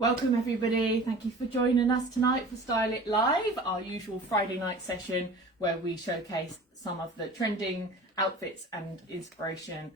Welcome everybody, thank you for joining us tonight for Style It Live, our usual Friday night session where we showcase some of the trending outfits and inspiration.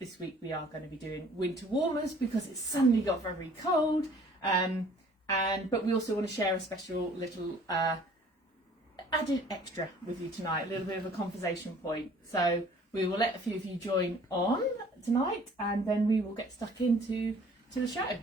This week we are going to be doing winter warmers because it's suddenly got very cold, but we also want to share a special little added extra with you tonight, a little bit of a conversation point. So we will let a few of you join on tonight and then we will get stuck into the show.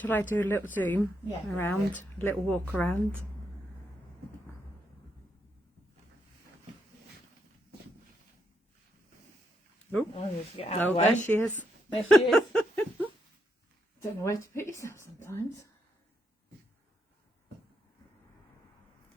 Shall I do a little zoom around, a little walk around? Oh, There she is. There she is. Don't know where to put yourself sometimes.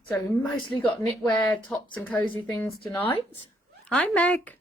So we mostly got knitwear, tops and cosy things tonight. Hi Meg.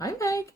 Hi Meg.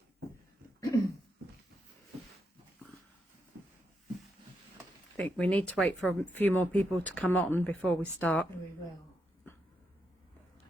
I think we need to wait for a few more people to come on before we start. We will.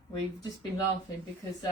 We've just been laughing because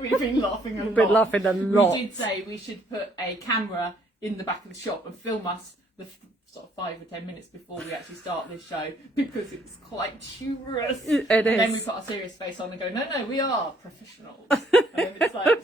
we've been laughing a lot. We've been laughing a lot. We did say we should put a camera in the back of the shop and film us the sort of 5 or 10 minutes before we actually start this show because it's quite humorous. It is. And then we put our serious face on and go, no, we are professionals. And it's like,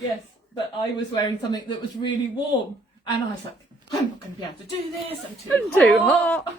yes, but I was wearing something that was really warm and I was like, I'm not going to be able to do this, I'm too hot.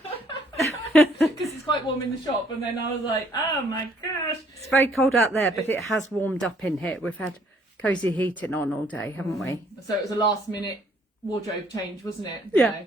Because it's quite warm in the shop, and then I was like, oh my gosh. It's very cold out there, but it has warmed up in here. We've had cosy heating on all day, haven't we? So it was a last minute wardrobe change, wasn't it? Yeah.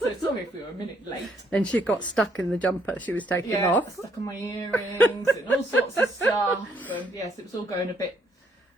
So sorry if we were a minute late. Then she got stuck in the jumper she was taking off. Stuck on my earrings and all sorts of stuff. And yes, it was all going a bit.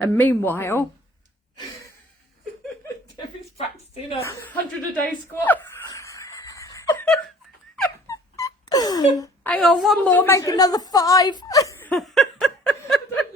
And meanwhile... Debbie's practicing 100 a day squat. Hang on, one more, make another 5. Don't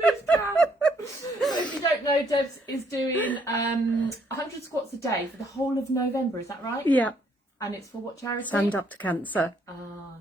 lose count. So if you don't know, Debs is doing 100 squats a day for the whole of November, is that right? Yeah. And it's for what charity? Stand Up to Cancer.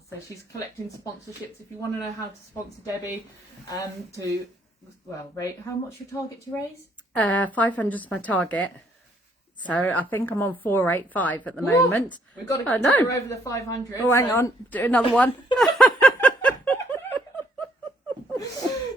So she's collecting sponsorships. If you want to know how to sponsor Debbie, rate, how much your target to raise? 500 is my target. So I think I'm on 485 at the moment. We've got to get her over the 500. Oh, hang on, do another one.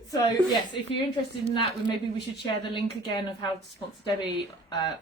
So yes, if you're interested in that, maybe we should share the link again of how to sponsor Debbie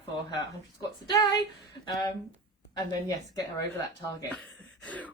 for her 100 squats a day, and then yes, get her over that target.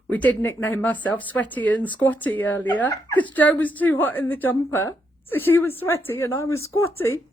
We did nickname myself Sweaty and Squatty earlier because Jo was too hot in the jumper, so she was sweaty and I was squatty.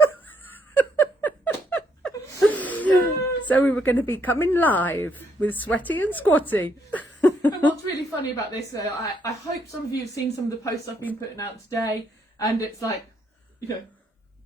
So we were going to be coming live with Sweaty and Squatty. And what's really funny about this, I hope some of you have seen some of the posts I've been putting out today, and it's like,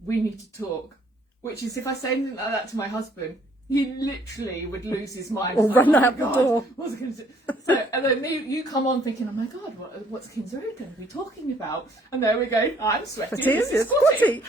we need to talk. Which is, if I say anything like that to my husband, he literally would lose his mind. Or run out the door. What's I going to do? So, and then you come on thinking, oh my God, what's Kings Road going to be talking about? And there we go, I'm Sweaty and this is Squatty.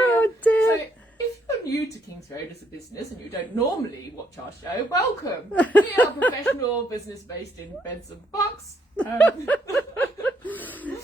Oh dear. So if you're new to Kings Road as a business and you don't normally watch our show, welcome. We are professional business based in beds and bucks.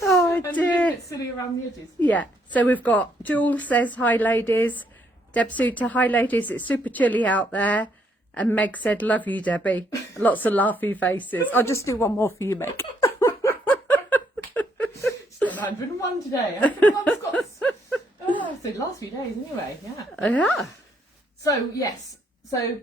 Oh and dear. a bit silly around the edges. Yeah, so we've got Jules says hi ladies, Deb Suter hi ladies, it's super chilly out there, and Meg said love you Debbie, lots of laughy faces. I'll just do one more for you Meg. She's done 101 today, 101 squats. Oh, so the last few days anyway, yeah. Yeah. So yes, so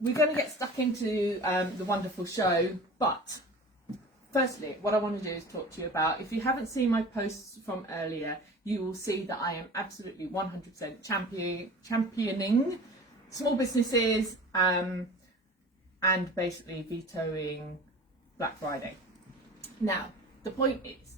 we're going to get stuck into the wonderful show, but firstly, what I want to do is talk to you about, if you haven't seen my posts from earlier, you will see that I am absolutely 100% championing small businesses and basically vetoing Black Friday. Now, the point is,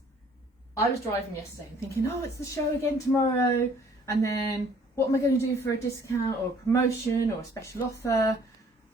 I was driving yesterday and thinking, oh, it's the show again tomorrow, and then what am I going to do for a discount or a promotion or a special offer?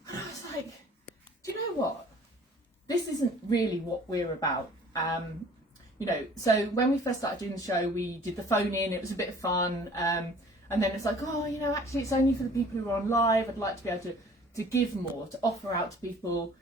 And I was like, do you know what? This isn't really what we're about. So when we first started doing the show, we did the phone in, it was a bit of fun, and then it's like, oh, actually it's only for the people who are on live. I'd like to be able to give more, to offer out to people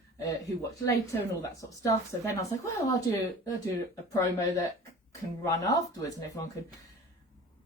who watch later and all that sort of stuff. So then I was like, well, I'll do a promo that can run afterwards and everyone can.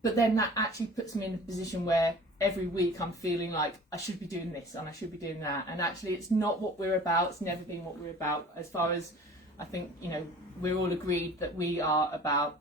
but then that actually puts me in a position where every week I'm feeling like I should be doing this and I should be doing that, and actually it's not what we're about. It's never been what we're about, as far as I think, you know, we're all agreed that we are about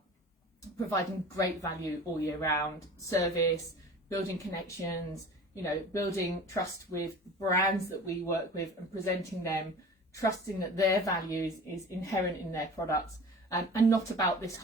providing great value all year round, service, building connections, you know, building trust with brands that we work with and presenting them, trusting that their values is inherent in their products, and not about this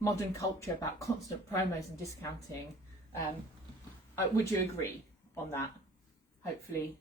modern culture about constant promos and discounting. Would you agree on that? Hopefully.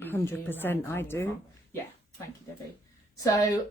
100% I do. From. Yeah, thank you, Debbie. So,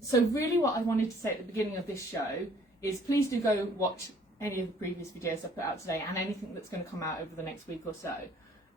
so really what I wanted to say at the beginning of this show is please do go watch any of the previous videos I put out today and anything that's going to come out over the next week or so.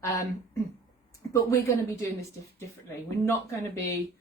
But we're going to be doing this differently. We're not going to be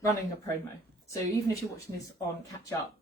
running a promo. So even if you're watching this on catch up,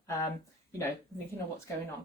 you know, thinking of what's going on.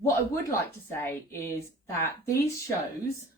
What I would like to say is that these shows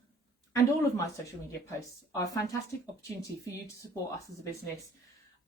and all of my social media posts are a fantastic opportunity for you to support us as a business.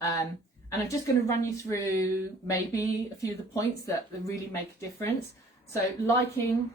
And I'm just going to run you through maybe a few of the points that really make a difference. So liking,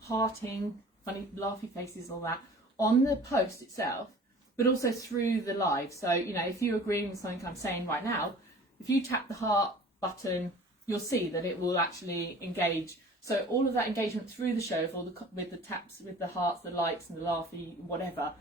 hearting, funny laughy faces, all that on the post itself, but also through the live. So, you know, if you're agreeing with something I'm saying right now, if you tap the heart button, you'll see that it will actually engage. So all of that engagement through the show, with the taps, with the hearts, the likes and the laughy, whatever,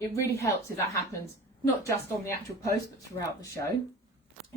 it really helps if that happens, not just on the actual post, but throughout the show.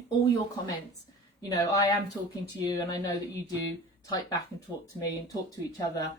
All your comments, you know, I am talking to you and I know that you do type back and talk to me and talk to each other,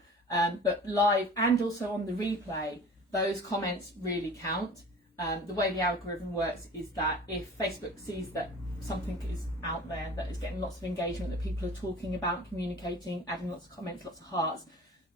but live and also on the replay, those comments really count. The way the algorithm works is that if Facebook sees that something is out there that is getting lots of engagement, that people are talking about, communicating, adding lots of comments, lots of hearts,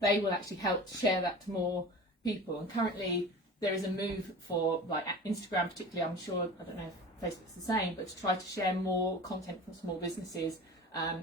they will actually help to share that to more people. And currently there is a move for, like Instagram particularly, I'm sure, I don't know if Facebook's the same, but to try to share more content from small businesses.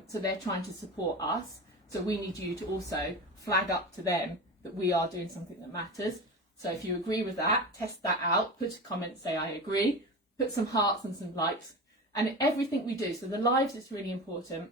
So they're trying to support us. So we need you to also flag up to them that we are doing something that matters. So if you agree with that, test that out, put a comment, say I agree, put some hearts and some likes, and everything we do. So the lives is really important,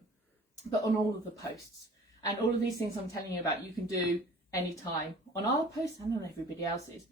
but on all of the posts. And all of these things I'm telling you about, you can do anytime on our posts and on everybody else's.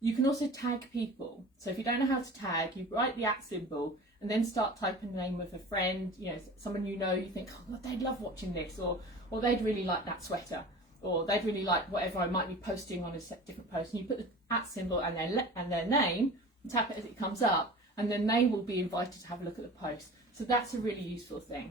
You can also tag people. So if you don't know how to tag, you write the @ symbol and then start typing the name of a friend, you know, someone you know, you think, oh God, they'd love watching this, or they'd really like that sweater, or they'd really like whatever I might be posting on a different post. And you put the @ symbol and their name, and tap it as it comes up, and then they will be invited to have a look at the post. So that's a really useful thing.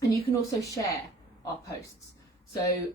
And you can also share our posts. So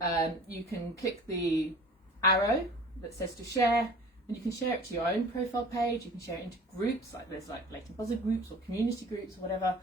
you can click the arrow that says to share, and you can share it to your own profile page. You can share it into groups, like there's like Leighton Buzzard groups or community groups or whatever.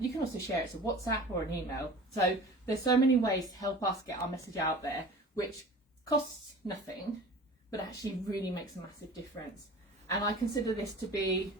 You can also share it to WhatsApp or an email. So there's so many ways to help us get our message out there, which costs nothing, but actually really makes a massive difference. And I consider this to be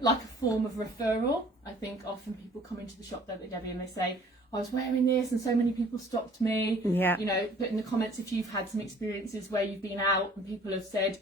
like a form of referral. I think often people come into the shop, don't they, Debbie, and they say, I was wearing this and so many people stopped me. Yeah. You know, put in the comments if you've had some experiences where you've been out and people have said,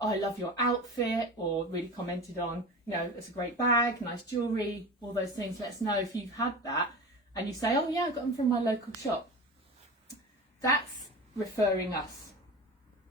oh, I love your outfit, or really commented on, you know, it's a great bag, nice jewellery, all those things. Let us know if you've had that. And you say, oh yeah, I got them from my local shop. That's referring us.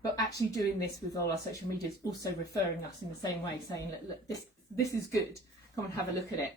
But actually doing this with all our social media is also referring us in the same way, saying, look, this is good. Come and have a look at it.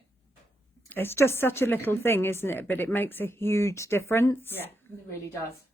It's just such a little thing, isn't it? But it makes a huge difference. Yeah, it really does.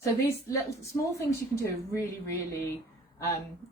So these little small things you can do are really, really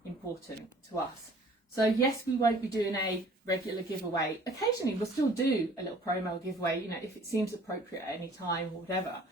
important to us. So yes, we won't be doing a regular giveaway. Occasionally we'll still do a little promo giveaway, you know, if it seems appropriate at any time or whatever.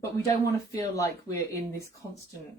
But we don't want to feel like we're in this constant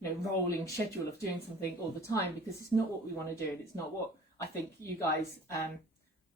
you know, rolling schedule of doing something all the time, because it's not what we want to do. It's not what I think you guys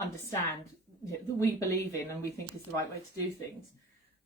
understand, you know, that we believe in and we think is the right way to do things.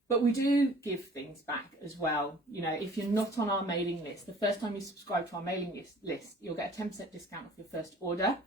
But we do give things back as well. You know, if you're not on our mailing list, the first time you subscribe to our mailing list, you'll get a 10% discount off your first order.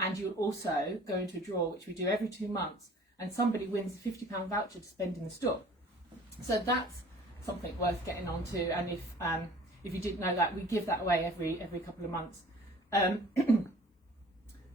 And you'll also go into a draw, which we do every 2 months, and somebody wins a £50 voucher to spend in the store. So that's something worth getting onto. And if you didn't know that, we give that away every couple of months.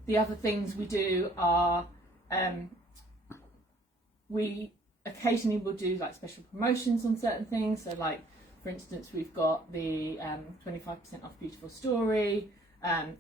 The other things we do are we occasionally we'll do like special promotions on certain things. So like, for instance, we've got the 25% off Beautiful Story.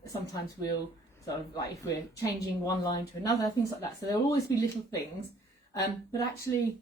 Sometimes we'll sort of like, if we're changing one line to another, things like that. So there'll always be little things. But actually,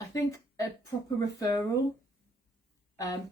I think a proper referral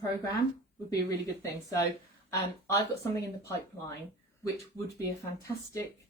program would be a really good thing. So I've got something in the pipeline which would be a fantastic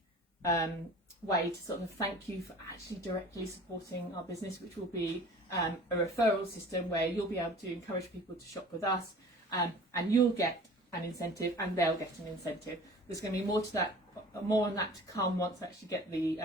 way to sort of thank you for actually directly supporting our business, which will be a referral system where you'll be able to encourage people to shop with us, and you'll get an incentive and they'll get an incentive. There's going to be more to that, more on that to come once I actually get the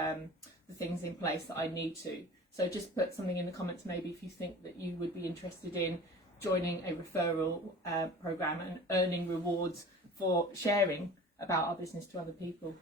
things in place that I need to. So just put something in the comments maybe if you think that you would be interested in joining a referral program and earning rewards for sharing about our business to other people.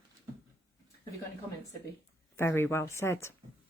Have you got any comments, Debbie? Very well said.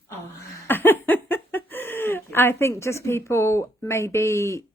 Oh. I think just people maybe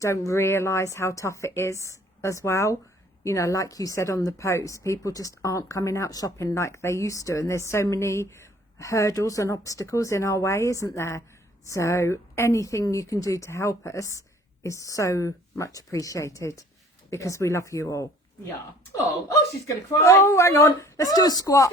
don't realise how tough it is as well. You know, like you said on the post, people just aren't coming out shopping like they used to, and there's so many hurdles and obstacles in our way, isn't there? So anything you can do to help us is so much appreciated, because we love you all. Yeah. Oh, she's going to cry. Oh, hang on. Let's do a squat.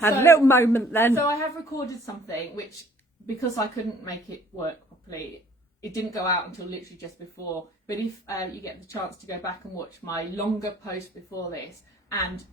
Have a little moment then. So I have recorded something which, because I couldn't make it work properly, it didn't go out until literally just before. But if you get the chance to go back and watch my longer post before this and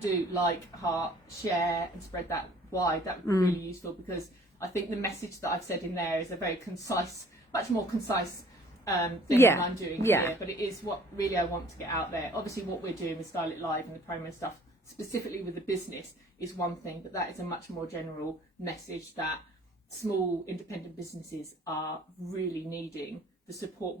do like, heart, share and spread that wide, that would be really useful, because I think the message that I've said in there is a very concise, much more concise thing that I'm doing here, but it is what really I want to get out there. Obviously what we're doing with Style It Live and the promo stuff, specifically with the business, is one thing, but that is a much more general message that small independent businesses are really needing the support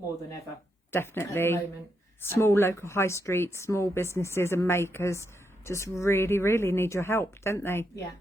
more than ever. Definitely. At the moment. Small local high streets, small businesses and makers just really, really need your help, don't they? Yeah.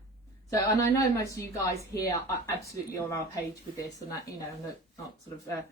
So, and I know most of you guys here are absolutely on our page with this, and that, you know, not sort of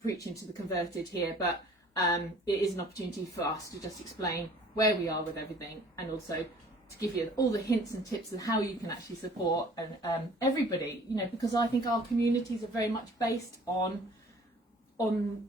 preaching to the converted here, but it is an opportunity for us to just explain where we are with everything, and also to give you all the hints and tips of how you can actually support and everybody, you know, because I think our communities are very much based on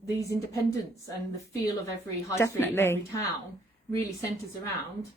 these independents, and the feel of every high street in every town really centres around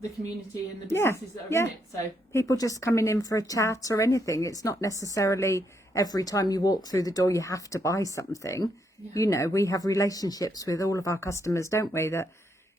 the community and the businesses that are in it. So people just coming in for a chat or anything. It's not necessarily every time you walk through the door you have to buy something. You know, we have relationships with all of our customers, don't we, that,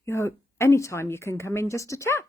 you know, anytime you can come in just to chat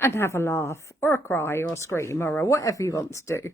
and have a laugh or a cry or a scream or a whatever you want to do.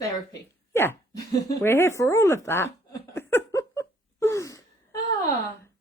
Therapy. We're here for all of that.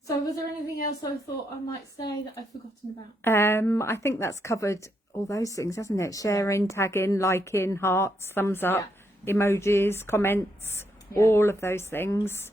So was there anything else I thought I might say that I've forgotten about? I think that's covered all those things, hasn't it? Sharing, tagging, liking, hearts, thumbs up, emojis, comments, all of those things.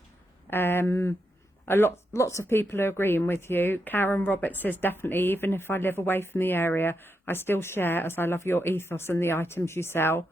Lots of people are agreeing with you. Karen Roberts says, definitely, even if I live away from the area, I still share, as I love your ethos and the items you sell.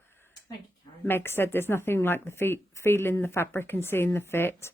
Thank you, Karen. Meg said, there's nothing like the feeling the fabric and seeing the fit.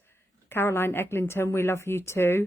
Caroline Eglinton, we love you too.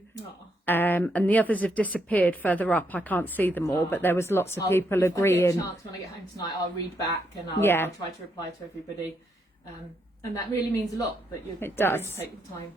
And the others have disappeared further up. I can't see them all, but there was lots of people agreeing. If I get a chance when I get home tonight, I'll read back and I'll try to reply to everybody. And that really means a lot that you're going to take the time.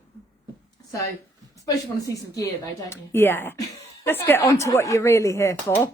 So I suppose you want to see some gear though, don't you? Yeah. Let's get on to what you're really here for.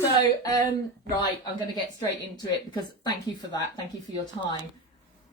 So, right, I'm going to get straight into it, because thank you for that. Thank you for your time.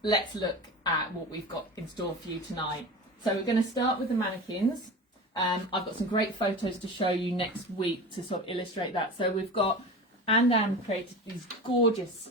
Let's look at what we've got in store for you tonight. So we're going to start with the mannequins. I've got some great photos to show you next week to sort of illustrate that. So we've got Anne created these gorgeous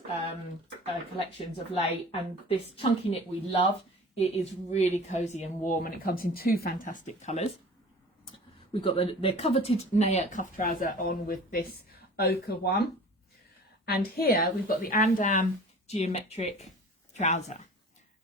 collections of late, and this chunky knit we love. It is really cosy and warm, and it comes in two fantastic colours. We've got the coveted Naya cuff trouser on with this ochre one, and here we've got the Andam geometric trouser.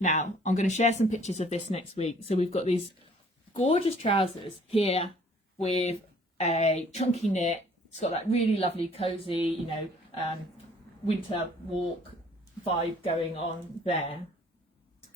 Now I'm going to share some pictures of this next week. So we've got these gorgeous trousers here with a chunky knit. It's got that really lovely cozy, you know, winter walk vibe going on there.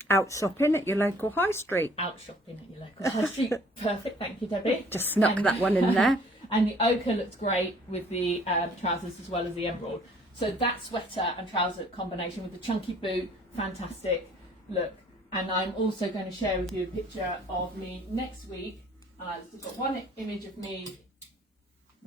Out shopping at your local high street. Out shopping at your local high street. Perfect, thank you, Debbie. Just snuck that one in there. And the ochre looked great with the trousers as well as the emerald. So that sweater and trouser combination with the chunky boot, fantastic look. And I'm also going to share with you a picture of me next week. I've got one image of me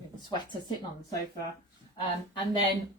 with the sweater sitting on the sofa. And then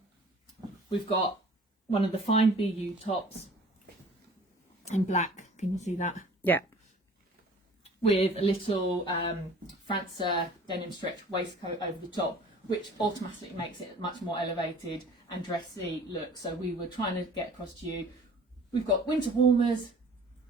we've got one of the fine BU tops in black. Can you see that? Yeah. With a little Franca denim stretch waistcoat over the top, which automatically makes it much more elevated and dressy look. So we were trying to get across to you. We've got winter warmers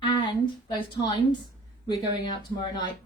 and those times we're going out tomorrow night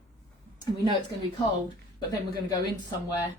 and we know it's going to be cold, but then we're going to go into somewhere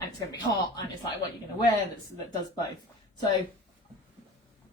and it's going to be hot, and it's like, what are you going to wear that does both? So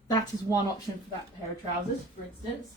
that is one option for that pair of trousers, for instance.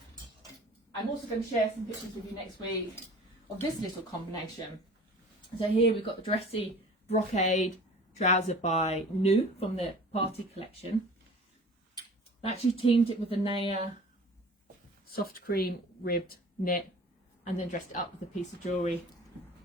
I'm also going to share some pictures with you next week of this little combination. So here we've got the dressy brocade trouser by New from the party collection. I actually teamed it with a Naya soft cream ribbed knit and then dressed it up with a piece of jewellery,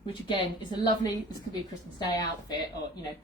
which again is a lovely, this could be a Christmas Day outfit or, you know,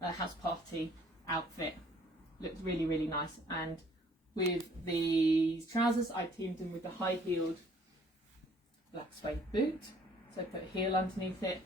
a house party outfit. Looks really, really nice. And with these trousers, I teamed them with the high-heeled black suede boot. So I put a heel underneath it.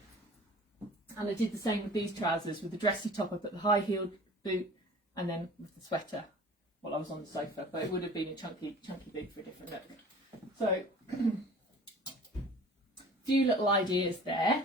And I did the same with these trousers. With the dressy top, I put the high-heeled boot and then with the sweater while I was on the sofa. But it would have been a chunky boot for a different look. So, few little ideas there.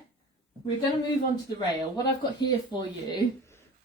We're going to move on to the rail. What I've got here for you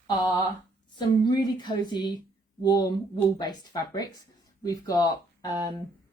are some really cosy, warm wool-based fabrics. We've got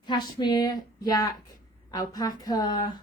cashmere, yak, alpaca,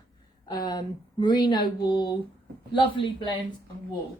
merino wool, lovely blends and wool.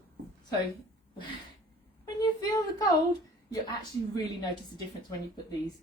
So when you feel the cold, you actually really notice the difference when you put these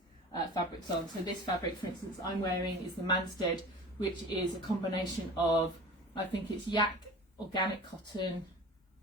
fabrics on. So this fabric, for instance, I'm wearing is the Manstead, which is a combination of, I think it's yak, organic cotton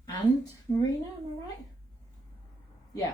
and merino, am I right? Yeah,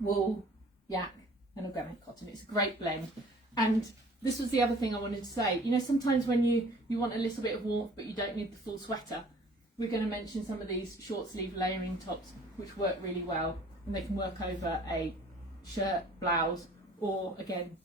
wool, yak and organic cotton. It's a great blend. And this was the other thing I wanted to say. You know, sometimes when you want a little bit of warmth but you don't need the full sweater, we're going to mention some of these short sleeve layering tops which work really well, and they can work over a shirt, blouse, or again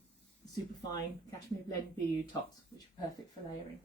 super fine cashmere blend BU tops, which are perfect for layering.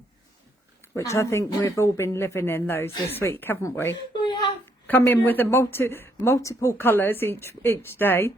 Which I think we've all been living in those this week, haven't we? We have. Come in with a multiple colours each day.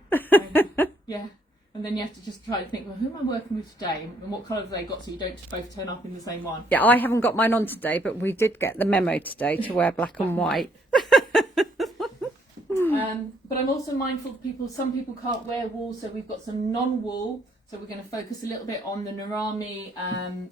Yeah. And then you have to just try to think, well, who am I working with today and what colour have they got, so you don't just both turn up in the same one. Yeah, I haven't got mine on today, but we did get the memo today to wear black and white. But I'm also mindful of some people can't wear wool, so we've got some non-wool. So we're going to focus a little bit on the Narami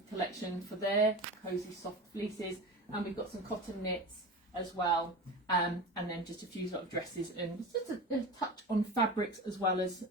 collection for their cosy soft fleeces, and we've got some cotton knits as well, and then just a few sort of dresses and just a touch on fabrics as well as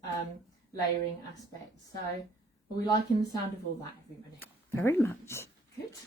layering aspects. So are we liking the sound of all that, everybody? Very much. Good.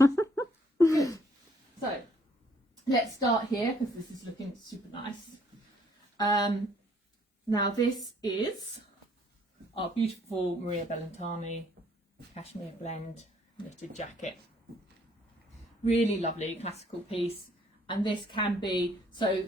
Good. So let's start here because this is looking super nice. Now this is our beautiful Maria Bellantani cashmere blend knitted jacket. Really lovely classical piece, and this can be, so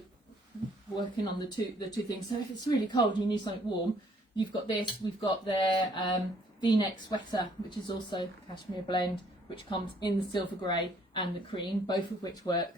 working on the two things, so if it's really cold you need something warm, you've got this, we've got their V-neck sweater, which is also cashmere blend, which comes in the silver grey and the cream, both of which work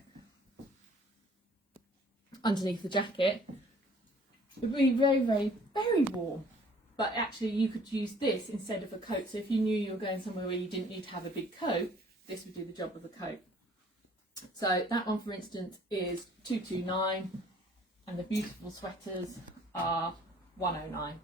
underneath the jacket. It would be very, very, very warm. But actually you could use this instead of a coat. So if you knew you were going somewhere where you didn't need to have a big coat, this would do the job of a coat. So that one, for instance, is 229, and the beautiful sweaters are 109.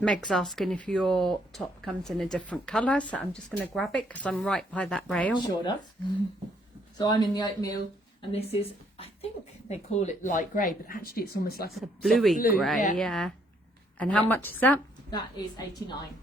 Meg's asking if your top comes in a different colour, so I'm just going to grab it because I'm right by that rail. Sure does. So I'm in the oatmeal, and this is, I think they call it light grey, but actually it's almost like a Bluey blue, grey, yeah. And how much is that? That is 89.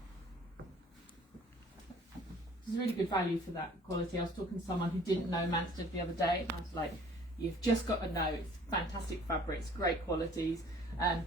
It's really good value for that quality. I was talking to someone who didn't know Manstead the other day, and I was like, you've just got to know, it's fantastic fabrics, great qualities, and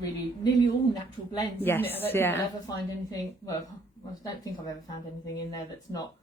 really nearly all natural blends, yes, isn't it? I don't think I'll ever find anything, well, I don't think I've ever found anything in there that's not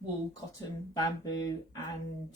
wool, cotton, bamboo and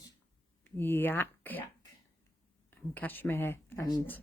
yak, yak. and cashmere, and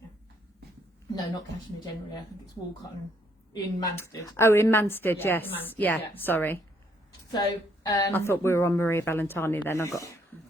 no, not cashmere generally. I think it's wool cotton in Manstead. oh, in Manstead, Yeah, yes, in Manstead, yeah, yeah. sorry. So I thought we were on Maria Bellantani then.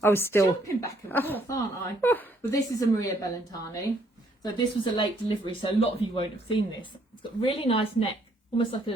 I was still jumping back and forth, aren't I? But this is a Maria Bellantani. So this was a late delivery, so a lot of you won't have seen this. It's got really nice neck, almost like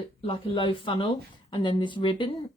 a low funnel, and then this ribbon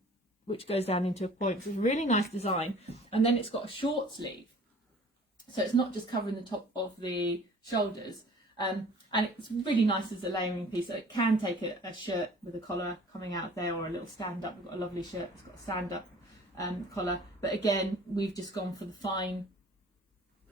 which goes down into a point. So it's a really nice design. And then it's got a short sleeve, so it's not just covering the top of the shoulders. And it's really nice as a layering piece. So it can take a shirt with a collar coming out there, or a little stand up. We've got a lovely shirt that's got a stand up collar. But again, we've just gone for the fine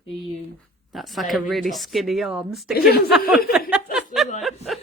EU. That's like a really tops. skinny arm sticking out.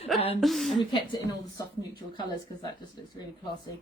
And we kept it in all the soft neutral colours because that just looks really classy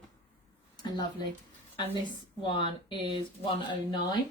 and lovely. And this one is 109.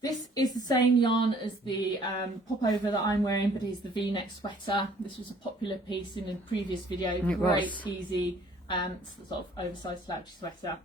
This is the same yarn as the popover that I'm wearing, but it's the V-neck sweater. This was a popular piece in a previous video. Great, easy, sort of oversized slouchy sweater.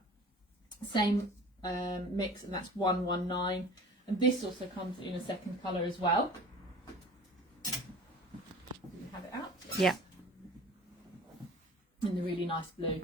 Same mix, and that's 119. And this also comes in a second colour as well. Do you have it out? Yes. Yeah. In the really nice blue.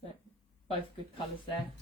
So both good colours there.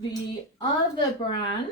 The other brand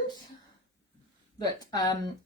that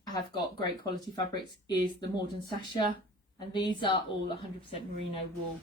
have got great quality fabrics is the Morden Sasha, and these are all 100% merino wool.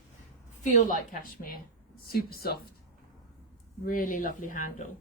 Feel like cashmere, super soft, really lovely handle.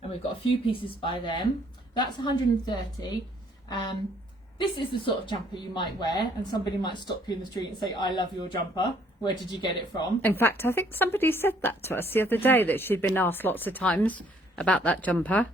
And we've got a few pieces by them. That's 130. This is the sort of jumper you might wear, and somebody might stop you in the street and say, "I love your jumper. Where did you get it from?" In fact, I think somebody said that to us the other day, that she'd been asked lots of times about that jumper.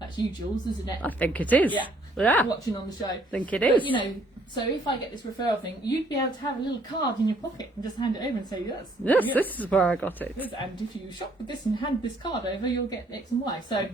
That's you, Jules, isn't it? I think it is. Yeah. Yeah. Watching on the show. I think it But, is. you know, so if I get this referral thing, you'd be able to have a little card in your pocket and just hand it over and say, yes, This is where I got it. and if you shop with this and hand this card over, you'll get X and Y. So,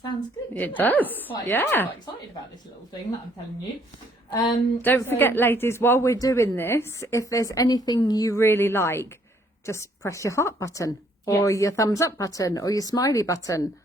sounds good. It doesn't does, I'm yeah. quite excited about this little thing that I'm telling you. Don't forget, ladies, while we're doing this, if there's anything you really like, just press your heart button, or Yes. your thumbs up button, or your smiley button,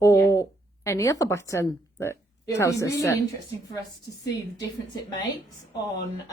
or any other button that It'll tells be us really that. interesting for us to see the difference it makes on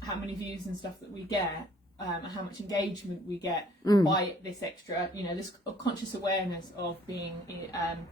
how many views and stuff that we get, and how much engagement we get by this extra, you know, this conscious awareness of being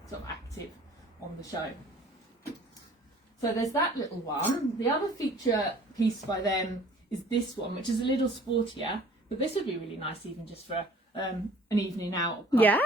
sort of active on the show. So there's that little one. The other feature piece by them is this one, which is a little sportier, but this would be really nice even just for an evening out. Yeah.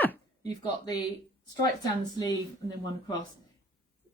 You've got the stripes down the sleeve and then one across.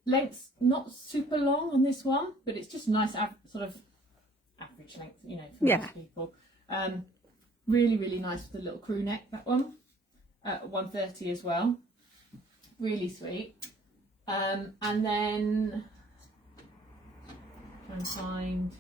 Length's not super long on this one, but it's just a nice sort of average length, you know, for most people. Really, really nice with the little crew neck, that one. 130 as well. Really sweet. And then, try and find.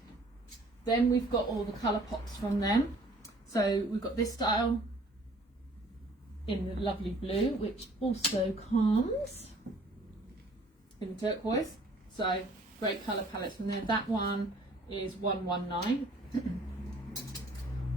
Then we've got all the colour pops from them. So we've got this style in the lovely blue, which also comes in the turquoise. So great colour palettes from there. That one is 119.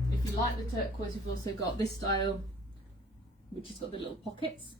If you like the turquoise, we've also got this style, which has got the little pockets.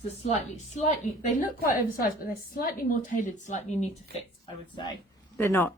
So slightly, they look quite oversized, but they're slightly more tailored, slightly neater fits, I would say. They're not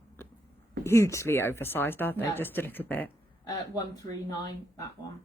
hugely oversized, are they? No. Just a little bit. 139, that one.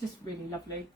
Just really lovely.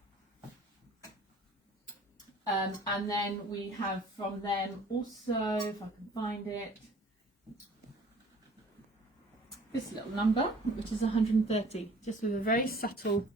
And then we have from them also, if I can find it, this little number, which is 130, just with a very subtle,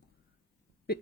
I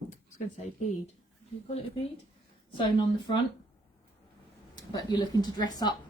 was going to say bead. Do you call it a bead? Sewn on the front. But you're looking to dress up,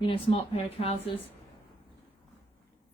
you know, smart pair of trousers.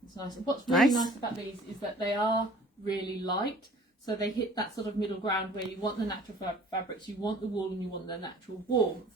It's nice. What's really nice about these is that they are really light. So they hit that sort of middle ground where you want the natural fabrics, you want the wool and you want the natural warmth,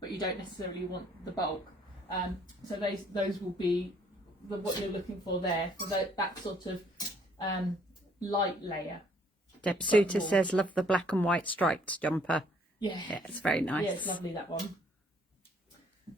but you don't necessarily want the bulk. So those will be what you're looking for there, for that sort of light layer. Deb Suter says, love the black and white striped jumper. Yeah. Yeah, it's very nice. Yeah, it's lovely, that one.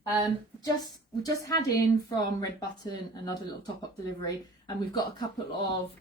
We just had in from Red Button another little top-up delivery, and we've got a couple of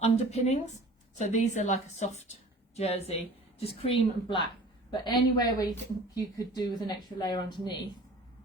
underpinnings. So these are like a soft jersey, just cream and black. But anywhere where you think you could do with an extra layer underneath,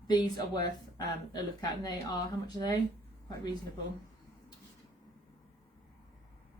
these are worth a look at. And they are, how much are they? Quite reasonable.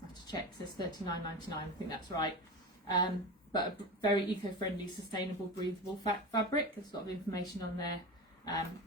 I have to check. It says $39.99. I think that's right. But a very eco-friendly, sustainable, breathable fabric. There's a lot of information on there,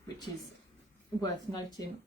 which is worth noting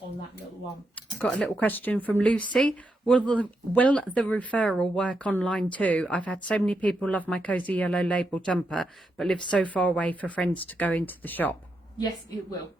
on that little one. Got a little question from Lucy. Will the referral work online too? I've had so many people love my Cosy Yellow Label jumper, but live so far away for friends to go into the shop. Yes, it will.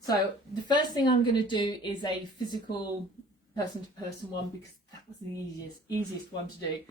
So the first thing I'm going to do is a physical person-to-person one, because that was the easiest one to do.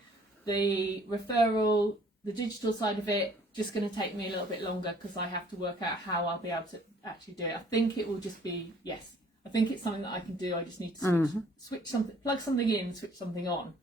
The referral, the digital side of it, just going to take me a little bit longer because I have to work out how I'll be able to actually do it. I think it will just be, yes, I think it's something that I can do. I just need to switch something, plug something in, switch something on.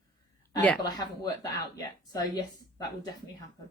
But I haven't worked that out yet. So yes, that will definitely happen.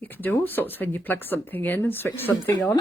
You can do all sorts when you plug something in and switch something on.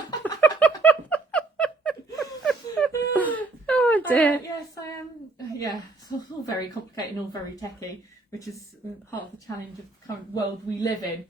Oh dear. Yes, I am. Yeah, it's all very complicated and all very techy, which is part of the challenge of the current world we live in.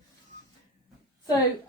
So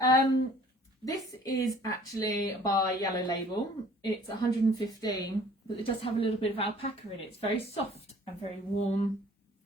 this is actually by Yellow Label. It's 115, but it does have a little bit of alpaca in it. It's very soft and very warm,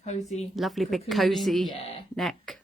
cosy. Lovely big cosy neck.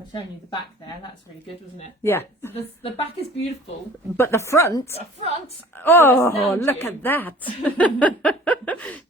I've shown you the back there. That's really good, wasn't it? Yeah. The back is beautiful. But the front. The front. Oh, look at that.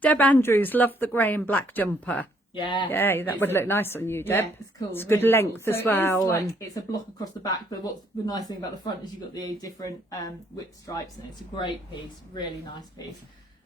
Deb Andrews loved the grey and black jumper. Yeah. Yeah, that would look nice on you, Deb. Yeah, it's cool. It's good really length cool. as well. It's a block across the back, but what's the nice thing about the front is you've got the different width stripes, and it's a great piece, really nice piece.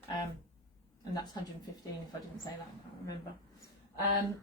And that's 115 if I didn't say that, I can't remember.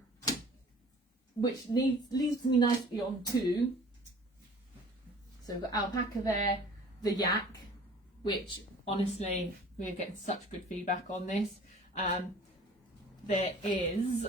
Which leads me nicely on to, so we've got alpaca there, the yak, which honestly we're getting such good feedback on this. There is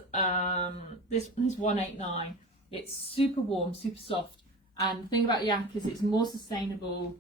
this one is 189. It's super warm, super soft, and the thing about yak is it's more sustainable,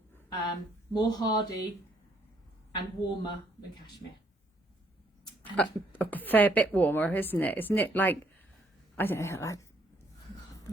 more hardy, and warmer than cashmere. A fair bit warmer, isn't it? Isn't it like, I don't know.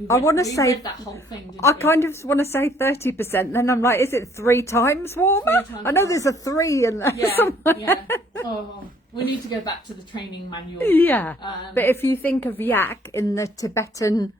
I want to say, that whole thing, I kind of want to say 30%. Then I'm like, is it 3 times warmer? 3 times I know there's a 3 in there somewhere. Yeah. Oh, we need to go back to the training manual. Yeah. But if you think of yak in the Tibetan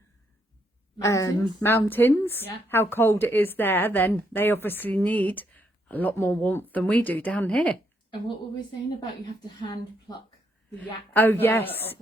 mountains, how cold it is there, then they obviously need a lot more warmth than we do down here. And what were we saying about you have to hand pluck the yak? Oh yes,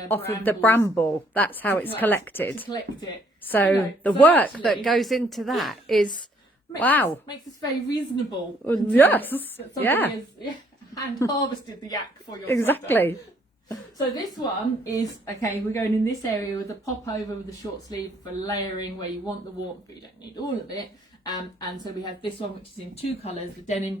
off of the bramble. That's how it's collected. To collect it. So the work that goes into that is makes us very reasonable. Yes, that somebody has hand harvested the yak for your exactly. Sweater. So this one is okay. We're going in this area with a pop over with a short sleeve for layering where you want the warmth, but you don't need all of it. And so we have this one, which is in 2 colours: the denim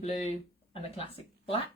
blue and the classic black.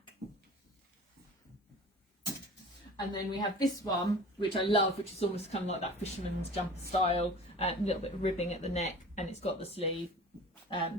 And then we have this one, which I love, which is almost kind of like that fisherman's jumper style, a little bit of ribbing at the neck, and it's got the sleeve,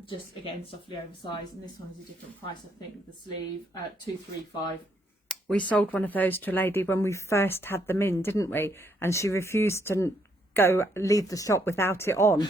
just again softly oversized. And this one is a different price, I think, the sleeve, $235. We sold one of those to a lady when we first had them in, didn't we? And she refused to leave the shop without it on.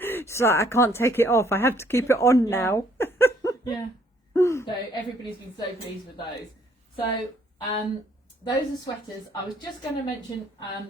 She's like, I can't take it off. I have to keep it on now. Yeah. So everybody's been so pleased with those. So those are sweaters. I was just going to mention, I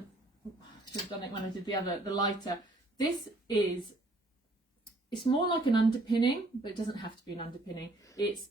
should have done it when I did the lighter. This is, it's more like an underpinning, but it doesn't have to be an underpinning. It's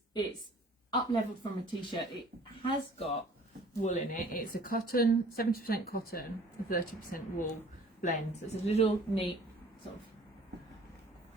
up-leveled from a t-shirt. It has got wool in it. It's a cotton, 70% cotton, 30% wool blend. So it's a little neat sort of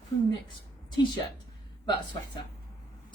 crew neck t-shirt, but a sweater.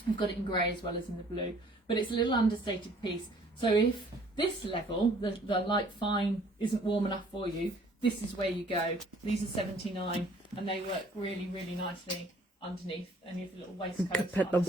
I've got it in grey as well as in the blue, but it's a little understated piece. So if this level, the light fine, isn't warm enough for you, this is where you go. These are 79, and they work really, really nicely underneath any of the little waistcoats. You could put the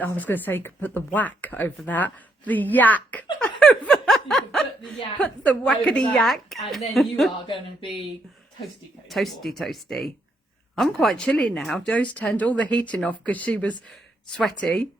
I was going to say you could put the whack over that. The yak. You could put the yak. Put the whackety yak. And then you are going to be toasty. Toasty. I'm quite chilly now. Joe's turned all the heating off because she was sweaty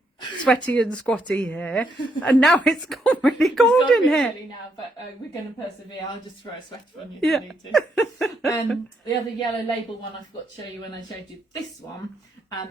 and squatty here, and now it's gone really cold in here. Chilly now, but we're going to persevere. I'll just throw a sweater on you Yeah. if you need to. The other yellow label one I forgot to show you when I showed you this one,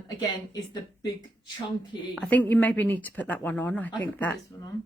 again, is the big chunky. I think you maybe need to put that one on. I could think put that this one on.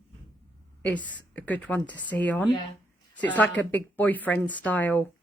is a good one to see on. Yeah. So it's like a big boyfriend style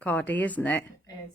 cardie, isn't it? It is.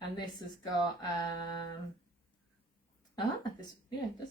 And this has got does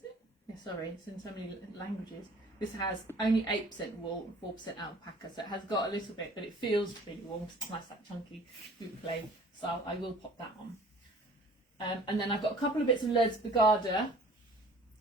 it? Yeah, sorry, it's in so many languages. This has only 8% wool, 4% alpaca, so it has got a little bit, but it feels really warm. It's nice, that chunky boucle. So I will pop that on. And then I've got a couple of bits of Lourdes Begada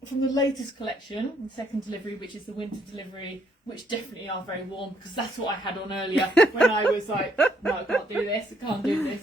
from the latest collection, the second delivery, which is the winter delivery, which definitely are very warm, because that's what I had on earlier when I was like, no, I can't do this, I can't do this.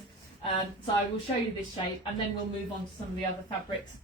So I will show you this shape, and then we'll move on to some of the other fabrics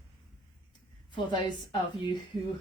for those of you who,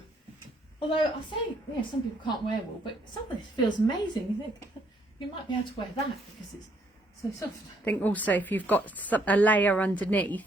although I say, yeah, some people can't wear wool, but some of this feels amazing. You think you might be able to wear that because it's so soft. I think also if you've got a layer underneath,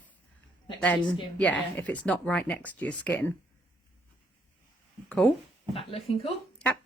Next to your then skin. yeah, if it's not right next to your skin. Cool. That looking cool? Yep.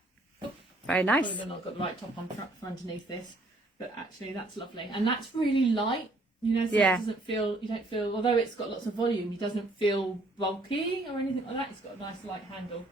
Cool. Very nice. Probably not got the right top on for underneath this, but actually that's lovely, and that's really light. You know, so Yeah. it doesn't feel, you don't feel, although it's got lots of volume, it doesn't feel bulky or anything like that. It's got a nice light handle.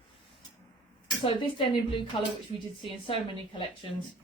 So this denim blue colour, which we did see in so many collections,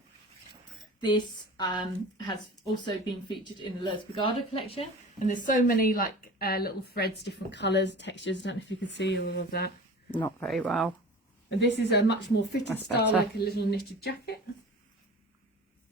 this has also been featured in the Lourdes Begada collection, and there's so many like little threads, different colours, textures. I don't know if you can see all of that. Not very well. And this is a much more fitted That's style, better. like a little knitted jacket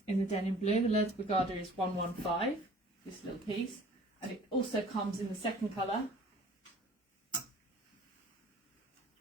in the denim blue. The Lourdes Begada is 115, this little piece, and it also comes in the second colour,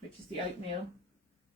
which is the oatmeal.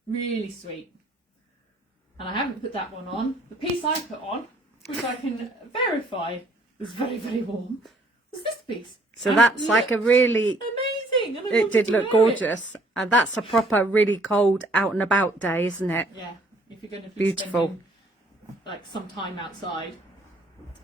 Really sweet. And I haven't put that one on. The piece I put on, which I can verify was very, very warm, was this piece. So And that's it like a looked really, amazing. And I it wanted did to look wear it. gorgeous. And that's a proper really cold out and about day, isn't it? Yeah, if you're going to be Beautiful. spending like some time outside,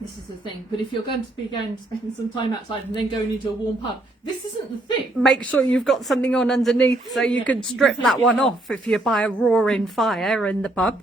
this is the thing. But if you're going to be spending some time outside and then going into a warm pub, this isn't the thing. Make sure you've got something on underneath so you Yeah, can you can strip take that it one off. off if you buy a roaring fire in the pub.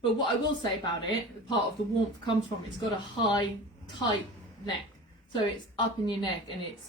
But what I will say about it, part of the warmth comes from it's got a high, tight neck. So it's up in your neck and it's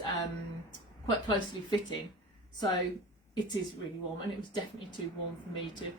quite closely fitting. So it is really warm, and it was definitely too warm for me to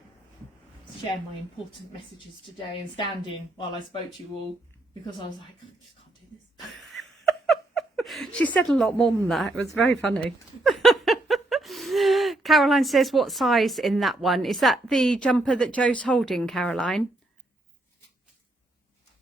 share my important messages today and stand in while I spoke to you all, because I was like, I just can't do this. She said a lot more than that. It was very funny. Caroline says, what size in that one? Is that the jumper that Joe's holding, Caroline?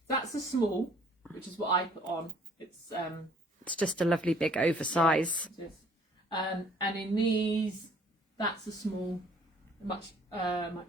That's a small, which is what I put on. It's just a lovely big oversize. It is. And in these, that's a small, much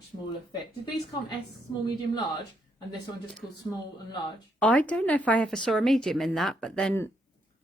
smaller fit. Did these come S, small, medium, large? And this one just called small and large? I don't know if I ever saw a medium in that, but then...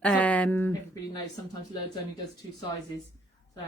Everybody knows sometimes Lourdes only does 2 sizes. So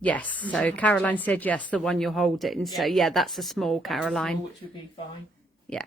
yes, so Caroline said yes, the one you're holding. So yeah, that's a small, that's a Caroline. small, which would be fine. Yeah.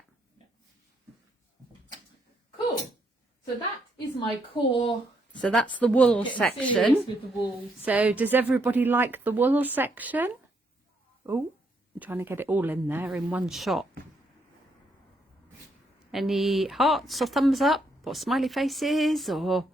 Cool. So that is my core. So that's the wool Getting section. serious with the wool. So does everybody like the wool section? Oh, I'm trying to get it all in there in one shot. Any hearts or thumbs up or smiley faces, or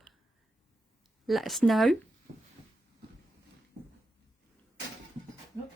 let us know. Oops.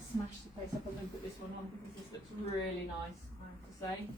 Smash the place up and then put this one on, because this looks really nice, I have to say.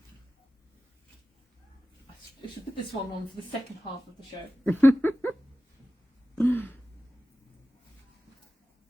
I should put this one on for the second half of the show.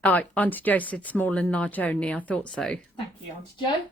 Oh, Auntie Jo said small and large only. I thought so. Thank you, Auntie Jo.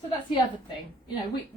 So that's the other thing. You know, we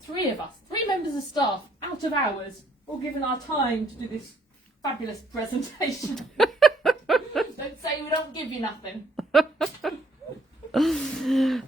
3 of us, 3 members of staff, out of hours, all given our time to do this fabulous presentation. Don't say we don't give you nothing.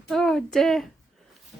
Oh dear.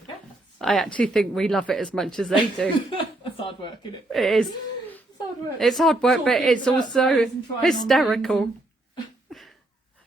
Okay. I actually think we love it as much as they do. That's hard work, isn't it? It is. It's hard work. It's hard work, but Talking it's about also clothes and trying on hysterical. things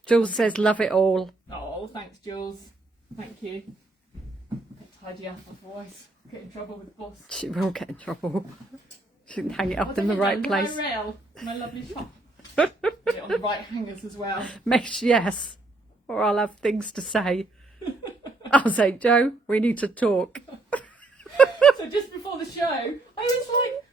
Jules says love it all. Oh, thanks, Jules. Thank you. Tidy up, otherwise get in trouble with the boss. She will get in trouble. Shouldn't hang it I up think in the it's right a place. low rail, my lovely shop. Put it on the right hangers as well. Yes, or I'll have things to say. I'll say, Joe, we need to talk. So just before the show, I was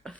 like,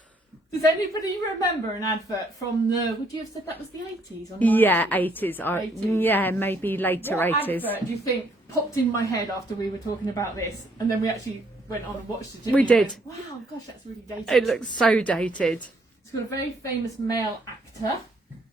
does anybody remember an advert from the, would you have said that was the 80s or 90s? Yeah, 80s. 80s. Yeah, maybe later What 80s. advert do you think popped in my head after we were talking about this? And then we actually went on and watched it. We did. Wow, gosh, that's really dated. It looks so dated. It's got a very famous male actor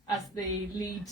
as the lead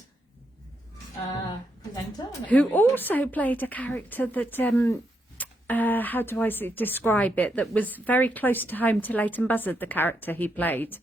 presenter. Who also played a character that, how do I describe it, that was very close to home to Leighton Buzzard, the character he played.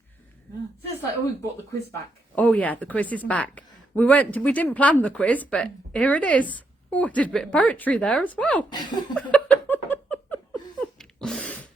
Yeah. So it's like, oh, we brought the quiz back. Oh yeah, the quiz is back. We didn't plan the quiz, but here it is. Oh, I did a bit of poetry there as well.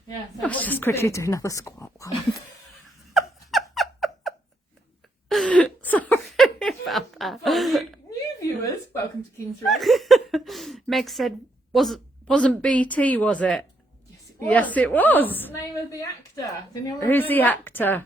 Yeah, so Let's just quickly do another squat while I'm... Sorry about that. For new viewers, welcome to King's Road. Meg said, wasn't BT, was it? Yes, it was. Yes, it was. What's the name of the actor? Does anyone Who's the remember? actor?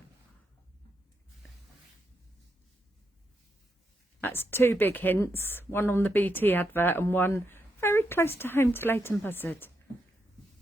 That's two big hints. One on the BT advert and one very close to home to Leighton Buzzard.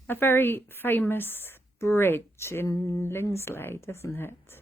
A very famous bridge in Lindsley, doesn't it?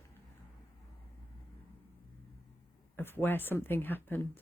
Of where something happened.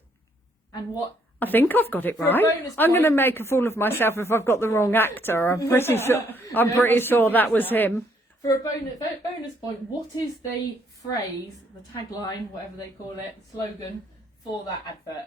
And what? I think I've got it For a right. bonus I'm going to point- make a fool of myself if I've got the wrong actor. I'm pretty sure. I'm Yeah, pretty must sure be that was yourself. him. For a bonus point, what is the phrase, the tagline, whatever they call it, slogan for that advert?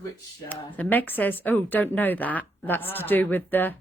Which So Meg says, "Oh, don't know that. That's to do with the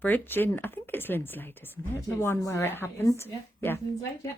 bridge in. I think it's Lindsley, isn't it? The one where it happened. is, yeah, Yeah. Lindsley, yeah.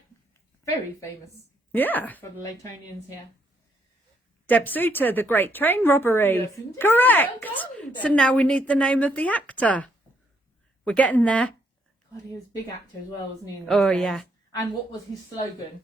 Very famous Yeah. for the Laytonians here. Deb Suter, the Great Train Robbery. Yes, indeed. Correct. Well done, Deb. So now we need the name of the actor. We're getting there. God, he was a big actor as well, wasn't he? in those Oh days? yeah, And what was his slogan?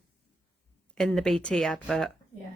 in the BT advert. Yeah.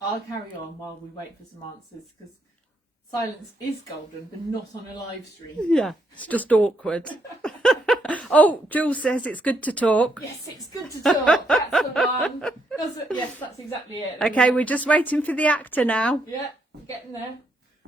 I'll carry on while we wait for some answers because silence is golden, but not on a live stream. Yeah, it's just awkward. Oh, Jules says it's good to talk. Yes, it's good to talk. That's the one. Yes, that's exactly it. Okay, we're just waiting for the actor now. Yeah, getting there.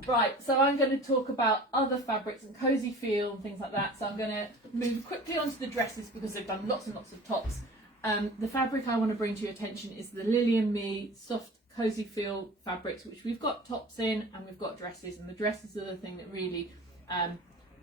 Right, so I'm going to talk about other fabrics and cosy feel and things like that. So I'm going to move quickly onto the dresses because they've done lots and lots of tops. The fabric I want to bring to your attention is the Lily and Me soft cosy feel fabrics, which we've got tops in and we've got dresses. And the dresses are the thing that really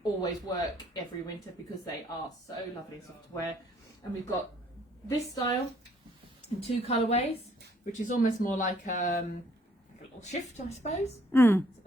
always work every winter because they are so lovely and soft to wear. And we've got this style in two colourways, which is almost more like a little shift, I suppose.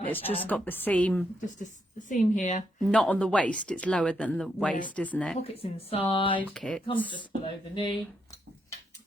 It's just got the seam, Just the seam here. not on the waist. It's lower than the waist, isn't it? Pockets inside. Pockets. Comes just below the knee.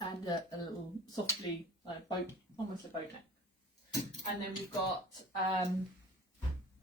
And a little softly boat, almost a boat neck. And then we've got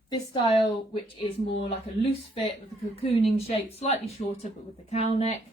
this style, which is more like a loose fit with a cocooning shape, slightly shorter but with the cowl neck.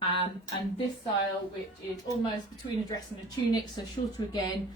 And this style, which is almost between a dress and a tunic, so shorter again,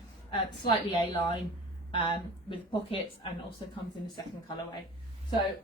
slightly A-line, with pockets, and also comes in a second colourway. So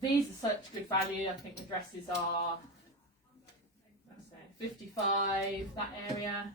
these are such good value. I think the dresses are, let's say, 55, that area,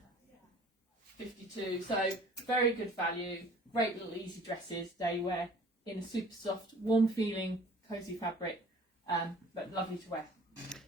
52. So very good value, great little easy dresses, day wear, in a super soft, warm feeling, cosy fabric, but lovely to wear.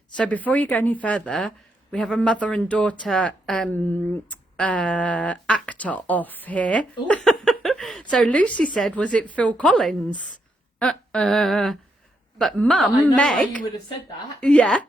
So before you go any further, we have a mother and daughter actor off here. So Lucy said, was it Phil Collins? But I Mum, know why Meg, you would have said that. yeah.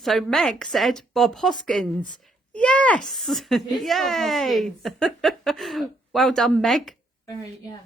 So Meg said Bob Hoskins. Yes, It is yay! Bob Hoskins. Well done, Meg. Very, yeah,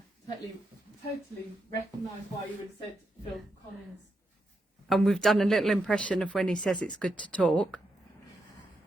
totally recognise why you would have said Phil Collins. And we've done a little impression of when he says it's good to talk.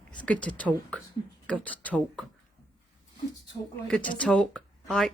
It's good to talk. Good to talk. Good to talk like Good to Cosy. talk. Right.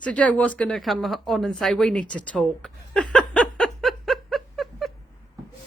So Joe was going to come on and say we need to talk.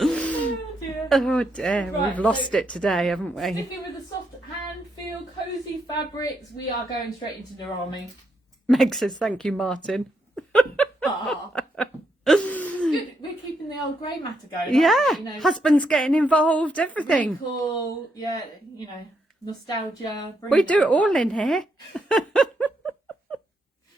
Oh dear. Oh dear, Right, we've lost so- it today, haven't we? Sticking with the soft hand feel, cosy fabrics, we are going straight into Narami. Meg says thank you, Martin. Ah. Good. We're keeping the old grey matter going. Yeah, aren't we? You know, husband's getting involved, everything. cool. Yeah, you know, nostalgia. We do it all in here.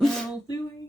All doing.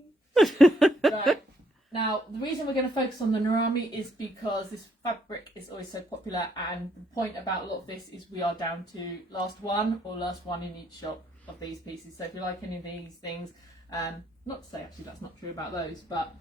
Right. Now, the reason we're going to focus on the Narami is because this fabric is always so popular, and the point about a lot of this is we are down to last one or last one in each shop of these pieces. So if you like any of these things, not to say actually that's not true about those, but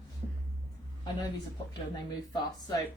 I know these are popular and they move fast. So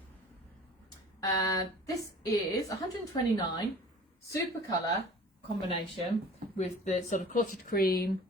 this is 129 super colour combination with the sort of clotted cream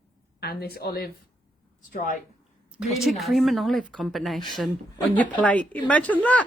and this olive stripe. Really Clotted nice. cream and olive combination on your plate. Imagine that.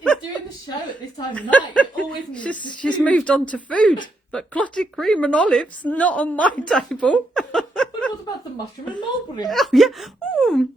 It's doing the show at this time of night. It always moves to She's food. moved on to food, but clotted cream and olives not on my table. But what about the mushroom and mulberry? Oh,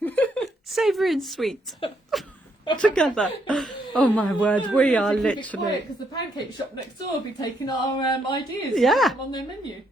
yeah. Savoury and sweet together. Oh my word, we are literally. Because the pancake shop next door will be taking our ideas. Yeah. And put them on their menu.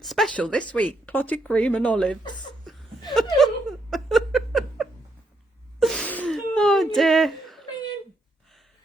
Special this week, clotted cream and olives. Oh dear.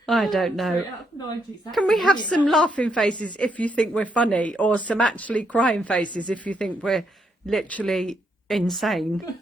I don't know. Straight out of 90s. That's Can we have brilliant. some laughing faces if you think we're funny, or some actually crying faces if you think we're literally insane?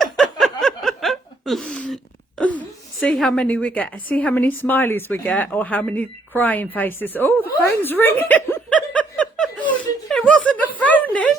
See how many we get. See how many smileys we get, or how many crying faces. Oh, the phone's ringing. It wasn't a phone in.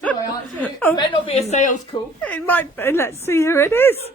Do I answer it? It may not be a sales call. It might be. Let's see who it is.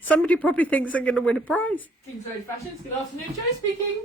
Somebody probably thinks they're going to win a prize. King's Road Fashions. Good afternoon, Joe speaking.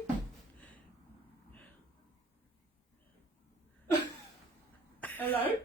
Hello.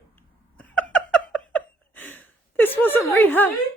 This wasn't Hello, rehearsed. Sue.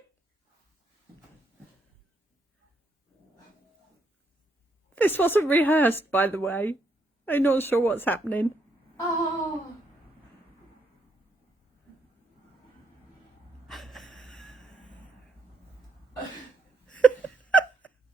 This wasn't rehearsed, by the way. I'm not sure what's happening. Oh.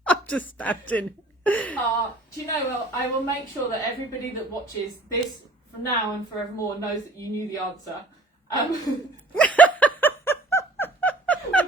I'm just standing. Do you know, well, I will make sure that everybody that watches this from now and forevermore knows that you knew the answer.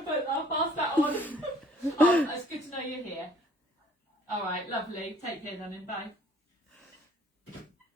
But I'll pass that on. Oh, it's good to know you're here. All right, lovely. Take care, darling. Bye.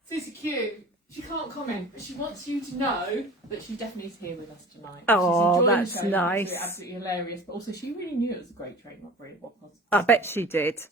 Susie Q, she can't comment, but she wants you to know that she definitely is here with us tonight. Oh, She's enjoying that's the show. nice. It's absolutely hilarious, but also she really knew it was a great train, not very well. I bet she did. So.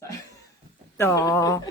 Oh.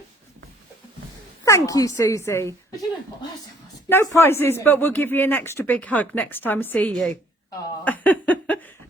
Thank you, Susie. But you know what? No prizes, but we'll give you an extra big hug next time I see you. Oh.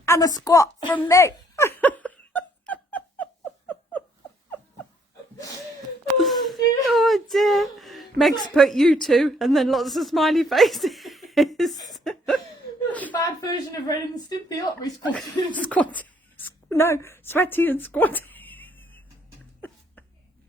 And a squat from me. Oh dear. Meg's put you two and then lots of smiley faces. That's a bad version of Ren and Stimpy, aren't we, Squatty? Squatty. No, sweaty and squatty.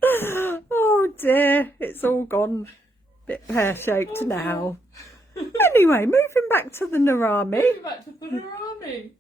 Oh dear, it's all gone a bit pear-shaped now. Anyway, moving back to the Narami. Moving back to the Narami.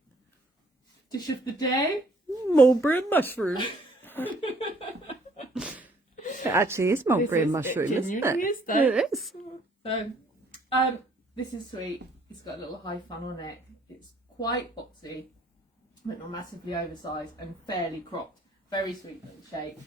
Dish of the day. Mulberry and mushroom. It actually is mulberry and mushroom, it isn't it? genuinely is, though. It is. So, this is sweet. It's got a little high funnel neck. It's quite boxy, but not massively oversized, and fairly cropped. Very sweet little shape.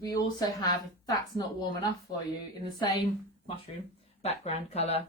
We also have, if that's not warm enough for you, in the same mushroom background colour,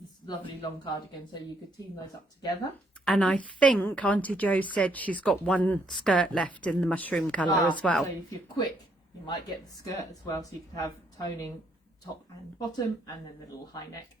this lovely long cardigan, so you could team those up together. And I think Auntie Jo said she's got one skirt left in the mushroom colour as well. So if you're quick, you might get the skirt as well, so you could have toning top and bottom, and then the little high neck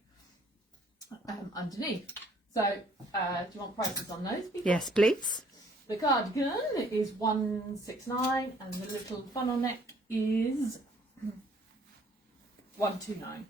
underneath. So, do you want prices on those? People? Yes, please. The cardigan is $169, and the little funnel neck is $129.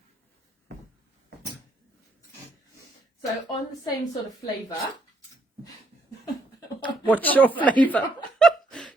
So on the same sort of flavour. What's your flavour?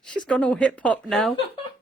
She's gone all hip hop now.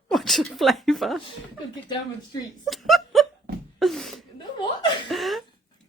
What's your flavour? Gotta get down with the streets. What?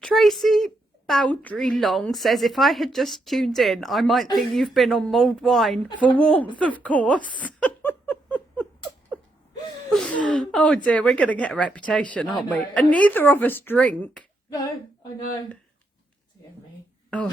Tracy Bowdry Long says, if I had just tuned in, I might think you've been on mulled wine. For warmth, of course. Oh dear, we're going to get a reputation, aren't we? And neither of us drink. No, I know. Dear me. Oh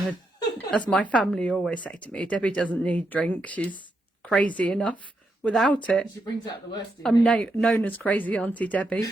As my family always say to me, Debbie doesn't need drink. She's crazy enough without it. She brings out the worst in I'm me. known as Crazy Auntie Debbie.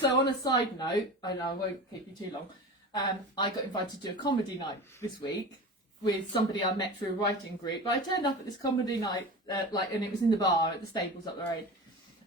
So on a side note, I know I won't keep you too long, I got invited to a comedy night this week with somebody I met through a writing group. But I turned up at this comedy night, and it was in the bar at the stables up the road.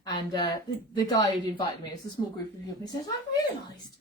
And the guy who'd invited me, it's a small group of people, he says, I realised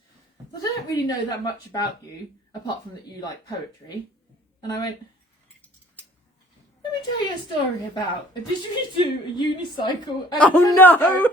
I don't really know that much about you, apart from that you like poetry. And I went, let me tell you a story about a didgeridoo, a unicycle, and Oh no!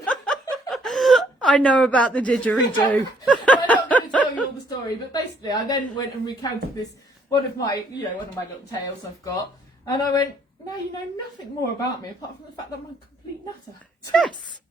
I know about the didgeridoo. I'm not going to tell you all the story, but basically I then went and recounted this, one of my little tales I've got, and I went, now you know nothing more about me apart from the fact that I'm a complete nutter. Yes.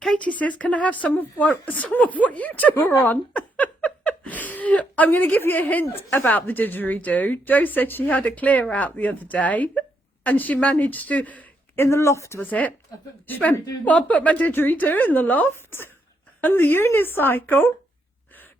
Katie says, can I have some of what you two are on? I'm going to give you a hint about the didgeridoo. Jo said she had a clear out the other day and she managed to, in the loft, was it? She went, well, I put my didgeridoo in the loft and the unicycle.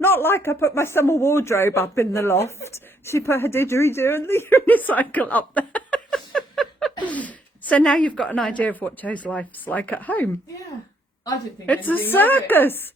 Not like I put my summer wardrobe up in the loft. She put her didgeridoo and the unicycle up there. So now you've got an idea of what Jo's life's like at home. Yeah. I didn't think It's a anything of it. circus.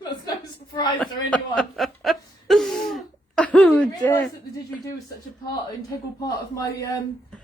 That's no surprise to anyone. Oh I didn't dear. realise that the didgeridoo was such a integral part of my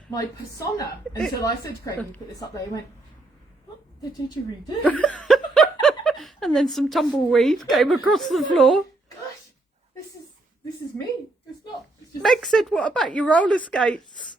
my persona until I said to Craig, you put this up there. He went, what, the didgeridoo? And then some tumbleweed came across the floor. Gosh, this is me. It's not. It's just Meg said, what about your roller skates?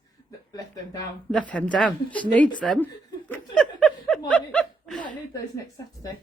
left them down. Left them down. She needs them. I might need those next Saturday.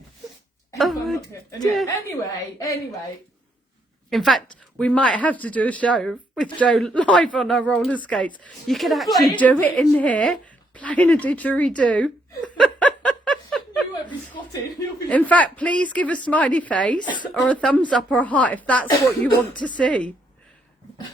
If I'm not here. dear. Anyway. In fact, we might have to do a show with Jo live on her roller skates. You could actually do it in here, playing a didgeridoo. You won't be squatting. You'll be. In fact, please give a smiley face or a thumbs up or a heart if that's what you want to see.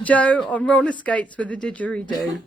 Jo on roller skates with a didgeridoo.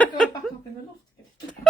I'll go back up in the loft again.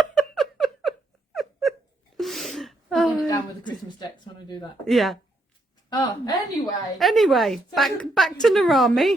I'll get down with the Christmas decks when I do that. Yeah. Oh, anyway. Anyway, back to Narami.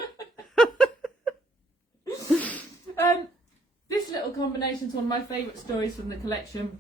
This little combination is one of my favourite stories from the collection.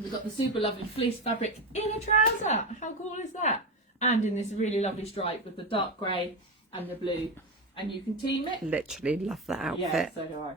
We've got the super lovely fleece fabric in a trouser. How cool is that? And in this really lovely stripe with the dark grey and the blue. And you can team it. Literally love that outfit. Yeah, so do I.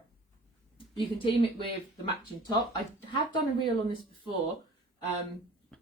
You can team it with the matching top. I have done a reel on this before,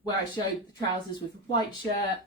where I showed the trousers with a white shirt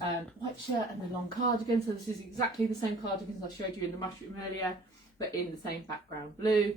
and the long cardigan. So this is exactly the same cardigan as I showed you in the mushroom earlier, but in the same background blue.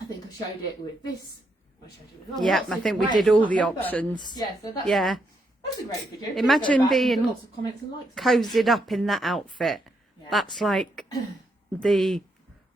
I think I showed it with this. I showed it with Yeah, I think we did all the options. Yeah, so that's, Yeah. that's a great video. Please Imagine go back and being put lots of comments and likes. Cozied up in that outfit. Yeah. That's like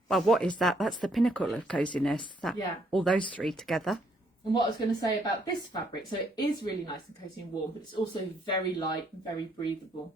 well, what is that? That's the pinnacle of coziness. That, Yeah. all those three together. And what I was going to say about this fabric, so it is really nice and cosy and warm, but it's also very light and very breathable.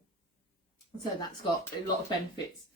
So that's got a lot of benefits,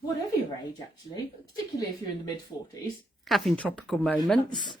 whatever your age actually, but particularly if you're in the mid-40s. Having tropical moments.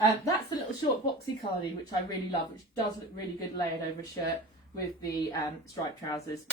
That's the little short boxy cardi, which I really love, which does look really good layered over a shirt with the striped trousers,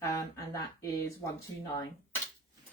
and that is 129.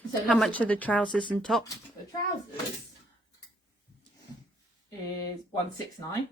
So How much are the trousers and top? the trousers is 169,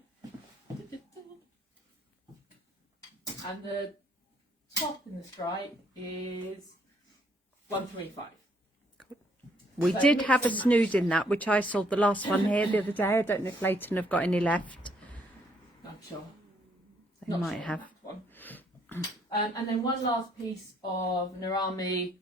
and the top in the stripe is 135. We So did mix have a and match. snood in that, which I sold the last one here the other day. I don't know if Leighton have got any left. I'm sure. They Not might sure have. on that one. And then one last piece of Narami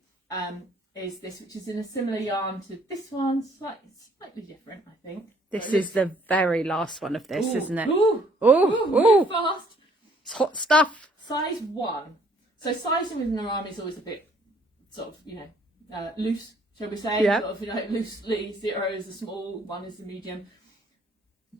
is this, which is in a similar yarn to this one, slightly different, I think. This is the very last one of this, isn't it? Ooh, Oh, move fast. it's hot stuff. Size 1. So sizing with Narami is always a bit sort of, loose, shall we say? Yeah. Sort of, loosely, 0 is the small, 1 is the medium.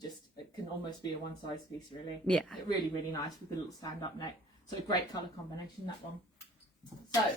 It can almost be a one size piece, really. Yeah. Really, really nice with the little stand-up neck. So a great colour combination, that one. So,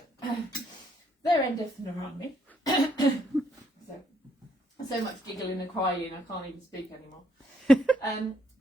there endeth Narami. so much giggling and crying, I can't even speak anymore.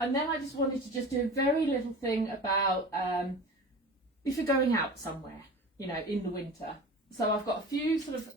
And then I just wanted to just do a very little thing about if you're going out somewhere, you know, in the winter. So I've got a few sort of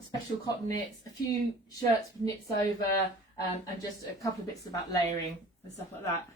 special cotton knits, a few shirts with knits over, and just a couple of bits about layering and stuff like that.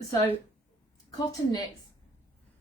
So cotton knits,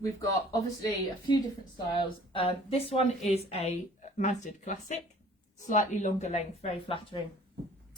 we've got obviously a few different styles. This one is a Masted Classic, slightly longer length, very flattering,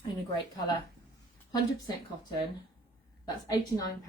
in a great colour. 100% cotton, that's £89.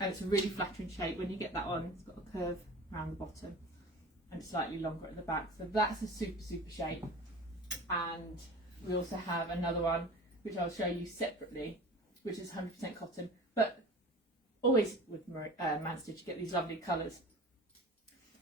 And it's a really flattering shape. When you get that on, it's got a curve around the bottom and slightly longer at the back. So that's a super, super shape. And we also have another one, which I'll show you separately, which is 100% cotton. But always with Masted, you get these lovely colours.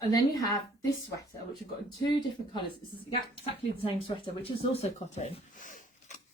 And then you have this sweater, which I've got in 2 different colours. This is exactly the same sweater, which is also cotton.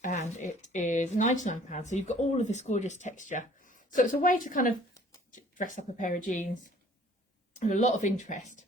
And it is £99. So you've got all of this gorgeous texture. So it's a way to kind of dress up a pair of jeans with a lot of interest,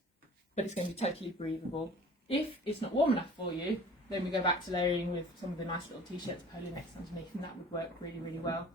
but it's going to be totally breathable. If it's not warm enough for you, then we go back to layering with some of the nice little t-shirts, polo necks underneath, and that would work really, really well.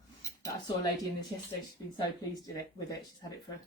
But I saw a lady in this yesterday. She's been so pleased with it. She's had it for, I can't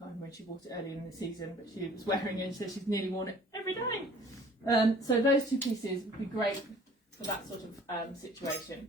remember when she bought it earlier in the season, but she was wearing it and said she's nearly worn it every day. So those 2 pieces would be great for that sort of situation.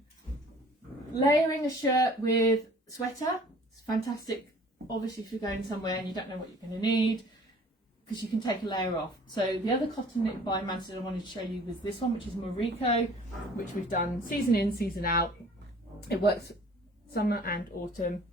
Layering a shirt with sweater, it's fantastic. Obviously, if you're going somewhere and you don't know what you're going to need, because you can take a layer off. So the other cotton knit by Masted I wanted to show you was this one, which is Morocco, which we've done season in, season out. It works summer and autumn.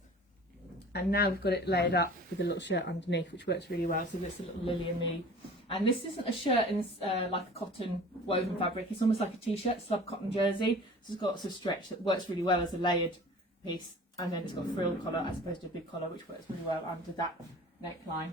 And now we've got it layered up with a little shirt underneath, which works really well. So it's a little Lily and Me. And this isn't a shirt in like a cotton woven fabric. It's almost like a t-shirt, slub cotton jersey. So it's got some stretch that works really well as a layered piece. And then it's got a frill collar as opposed to a big collar, which works really well under that neckline.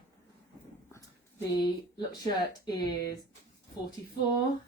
The little shirt is 44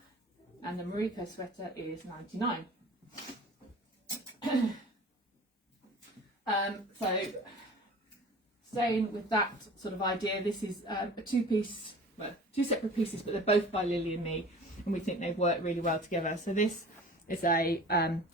and the Morocco sweater is 99. So staying with that sort of idea, this is a 2-piece, well, 2 separate pieces, but they're both by Lily and Me, and we think they work really well together. So this is a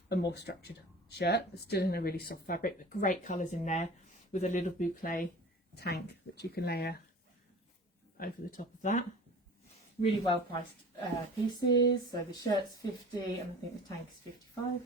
more structured shirt, but still in a really soft fabric, with great colours in there, with a little boucle tank which you can layer over the top of that. Really well priced pieces. So the shirt's 50 and I think the tank is 55.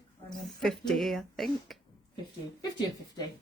50, I think. 50 and 50.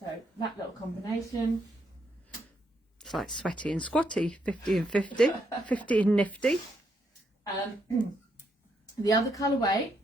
So that little combination. It's like sweaty and squatty, 50 and 50, 50 and nifty. The other colourway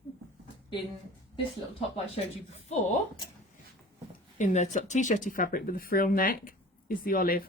in this little top that I showed you before, in the t-shirty fabric with the frill neck, is the olive.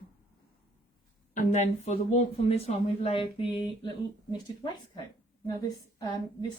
And then for the warmth on this one, we've layered the little knitted waistcoat. Now this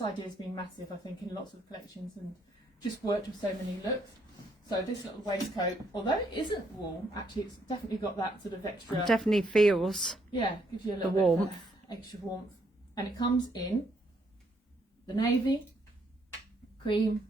idea has been massive, I think, in lots of collections and just worked with so many looks. So this little waistcoat, although it isn't warm, actually it's definitely got that sort of extra... It definitely feels... Yeah, gives you a little the warmth. Bit extra warmth. And it comes in the navy, cream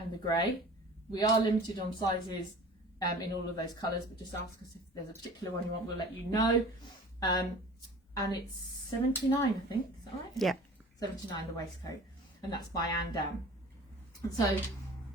and the grey. We are limited on sizes in all of those colours, but just ask us if there's a particular one you want, we'll let you know. And it's 79, I think, is that right? Yeah. 79 the waistcoat, and that's by Anne Dam. So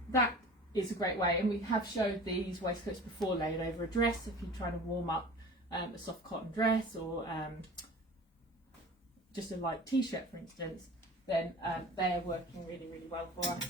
that is a great way, and we have showed these waistcoats before layered over a dress. If you're trying to warm up a soft cotton dress or just a light t-shirt, for instance, then they're working really, really well for us.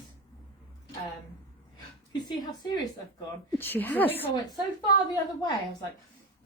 You see how serious I've gone? She has. I think I went so far the other way. I was like,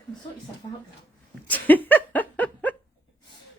"Can you sort yourself out now?"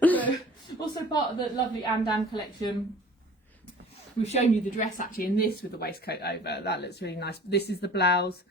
So, also part of the lovely Anne Dam collection. We've shown you the dress actually in this with the waistcoat over. That looks really nice. This is the blouse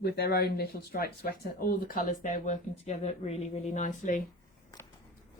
with their own little striped sweater. All the colours there working together really, really nicely.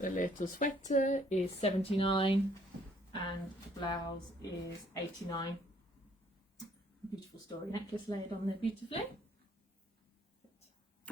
The little sweater is 79 and the blouse is 89. Beautiful story necklace layered on there beautifully.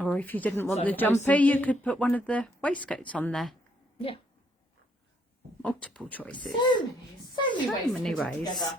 Or if you didn't want So the jumper, OCD. you could put one of the waistcoats on there. Yeah. Multiple choices. So many ways. So to put it many ways. together.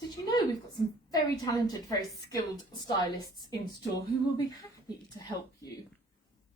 Did you know we've got some very talented, very skilled stylists in store who will be happy to help you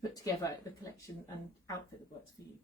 put together the collection and outfit that works for you,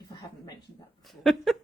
if I haven't mentioned that before.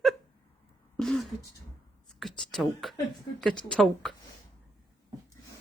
It's good to talk. It's good to talk. It's Good to talk.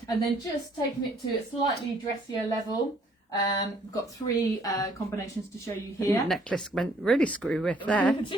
And then just taking it to a slightly dressier level, Got 3 combinations to show you here. Necklace went really screw with there. What's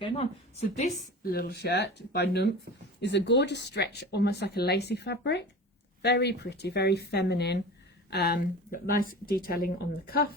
going on? So this little shirt by Nymph is a gorgeous stretch, almost like a lacy fabric. Very pretty, very feminine. Got nice detailing on the cuff,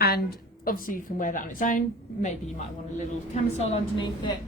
and obviously you can wear that on its own. Maybe you might want a little camisole underneath it,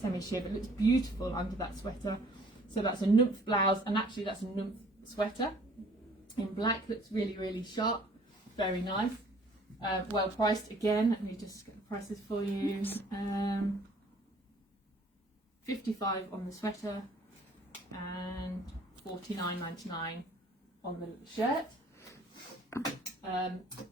semi-sheer, but it looks beautiful under that sweater. So that's a Nymph blouse, and actually that's a Nymph sweater in black. Looks really, really sharp, very nice. Well priced again. Let me just get the prices for you. $55 on the sweater and $49.99 on the shirt.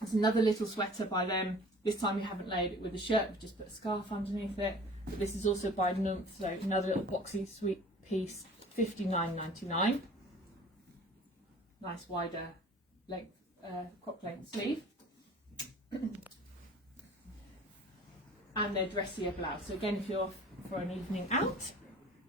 There's another little sweater by them. This time we haven't layered it with a shirt, we've just put a scarf underneath it. But this is also by Nymph, so another little boxy sweet piece, $59.99. Nice wider length, crop length sleeve. And their dressier blouse. So again, if you're off for an evening out,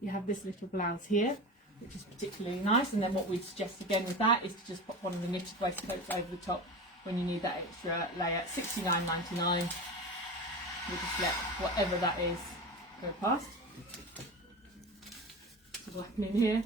you have this little blouse here, which is particularly nice. And then what we'd suggest again with that is to just pop one of the knitted waistcoats over the top when you need that extra layer. $69.99. We'll just let whatever that is go past. It's happening here.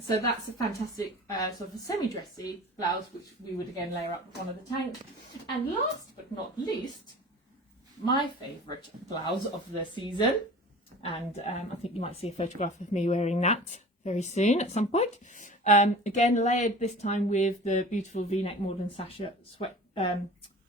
So that's a fantastic sort of a semi-dressy blouse, which we would again layer up with one of the tanks. And last but not least, my favourite blouse of the season, and I think you might see a photograph of me wearing that very soon at some point. Again, layered this time with the beautiful V-neck Morden Sasha sweat,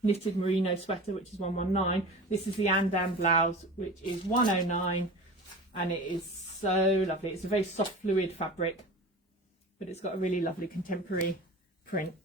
knitted merino sweater, which is $119. This is the Andam blouse, which is $109, and it is so lovely. It's a very soft fluid fabric, but it's got a really lovely contemporary print.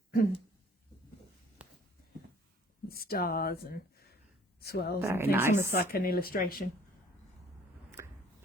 Stars and swirls Very and things, nice. almost like an illustration.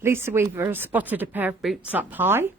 Lisa Weaver has spotted a pair of boots up high,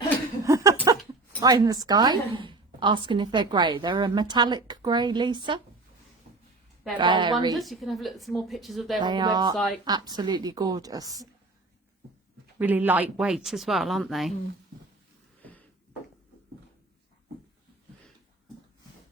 high in the sky, asking if they're grey. They're a metallic grey, Lisa. They're Very. wonders. You can have a look at some more pictures of them on They the are website. absolutely gorgeous. Really lightweight as well, aren't they?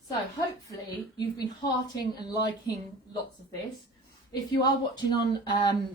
So hopefully you've been hearting and liking lots of this. If you are watching on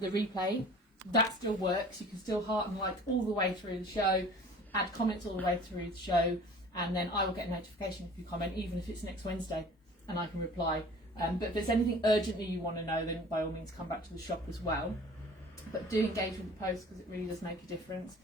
the replay, that still works. You can still heart and like all the way through the show, add comments all the way through the show, and then I will get a notification if you comment, even if it's next Wednesday, and I can reply. But if there's anything urgently you want to know, then by all means come back to the shop as well. But do engage with the post, because it really does make a difference.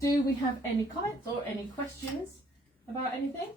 Do we have any comments or any questions about anything?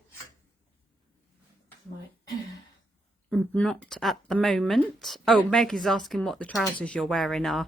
Not at the moment. Oh, Meg is asking what the trousers you're wearing are.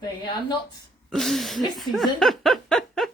They are not this season.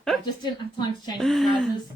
I just didn't have time to change the trousers.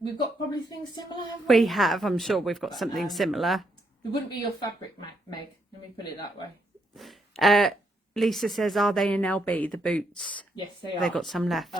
We've got probably things similar, haven't we? We have. I'm sure we've got something similar. It wouldn't be your fabric, Meg. Let me put it that way. Lisa says, are they in LB, the boots? Yes, they are. They've got some left.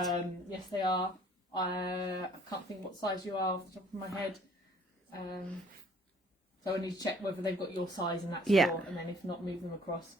Yes, they are. I can't think what size you are off the top of my head. So I need to check whether they've got your size in that store, Yeah. and then if not, move them across.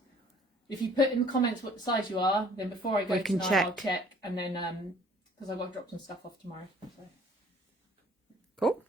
If you put in the comments what size you are, then before I go We can tonight, check. I'll check, and then because I've got to drop some stuff off tomorrow. So. Cool.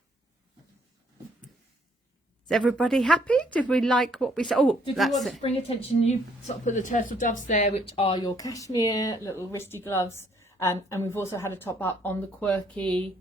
Is everybody happy? Did we like what we saw? Oh, Did you that's want it. to bring attention? You sort of put the turtle doves there, which are your cashmere little wristy gloves, and we've also had a top up on the quirky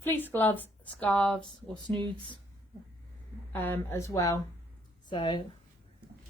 fleece gloves, scarves or snoods as well. So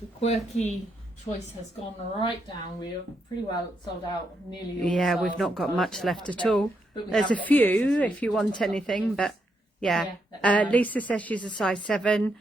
the quirky choice has gone right down. We're pretty well sold out, nearly all Yeah, styles we've not and got colours. much We left haven't at all. but we There's have a got few pieces, if you just want top up anything, pieces. but yeah. Yeah, let me know. Lisa says she's a size 7.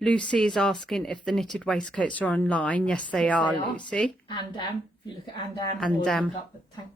Lucy is asking if the knitted waistcoats are online. Yes, they Yes, are, they are. Lucy. Andam, if you look at Andam, or Andam. look up the tank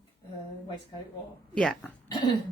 waistcoat, or Yeah. there's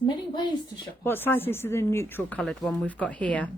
many ways to shop. What size is the neutral coloured one we've got here?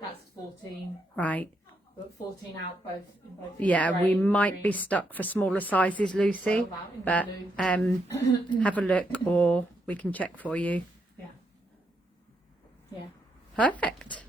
That's 14, Right. but 14 out both in both. Yeah, grey we and might be green. stuck for smaller sizes, Lucy. 12 out in But blue. have a look, or we can check for you. Yeah. Yeah. Perfect.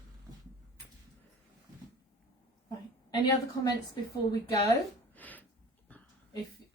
Right. Any other comments before we go?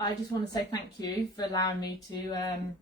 I just want to say thank you for allowing me to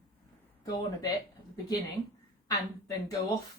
go on a bit at the beginning and then go off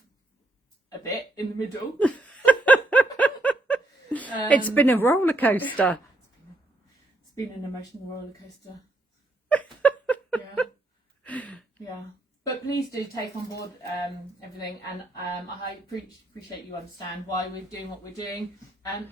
a bit in the middle. It's been a roller coaster. It's been an emotional roller coaster. Yeah. But please do take on board everything, and I appreciate you understand why we're doing what we're doing,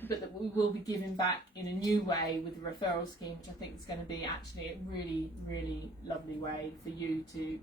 but that we will be giving back in a new way with the referral scheme, which I think is going to be actually a really, really lovely way for you to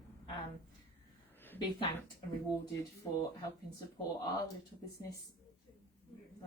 be thanked and rewarded for helping support our little business. So.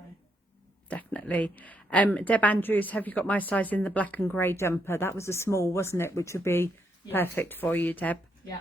Definitely. Deb Andrews, have you got my size in the black and grey jumper? That was a small, wasn't it? Which would be perfect for you, Deb. Yeah.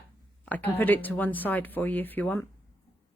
I can put it to one side for you if you want.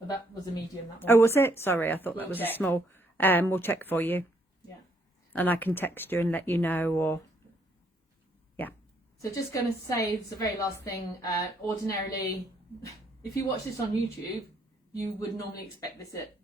Well, that was a medium, that one. Oh, was it? Sorry, I thought We'll that was check. a small. We'll check for you. Yeah. And I can text you and let you know, or... Yeah. So just going to say, it's the very last thing. Ordinarily, if you watch this on YouTube, you would normally expect this at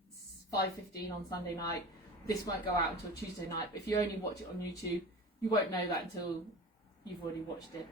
5:15 on Sunday night. This won't go out until Tuesday night. But if you only watch it on YouTube, you won't know that until you've already watched it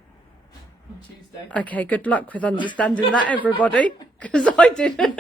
on Tuesday. Okay, good luck with understanding that, everybody, because I didn't.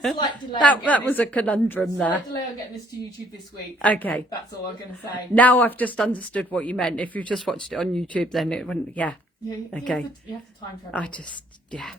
Slight delay. That was a conundrum there. Slight delay on getting this to YouTube this week. Okay. That's all I'm going to say. Now I've just understood what you meant. If you just watched it on YouTube, then it wouldn't. Yeah. Okay. You have to time travel.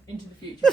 Into the future.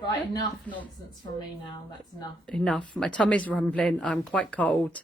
Right, enough nonsense from me now. That's enough. Enough. My tummy's rumbling. I'm quite cold.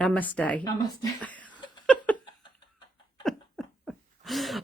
Namaste. Namaste.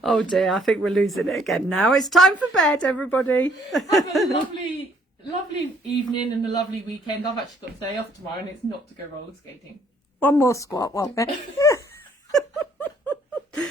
Oh dear, I think we're losing it again now. It's time for bed, everybody. Have a lovely, lovely evening and a lovely weekend. I've actually got a day off tomorrow, and it's not to go roller skating. One more squat, won't we?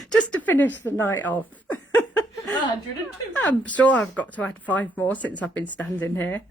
Just to finish the night off. 102. I'm sure I've got to add 5 more since I've been standing here.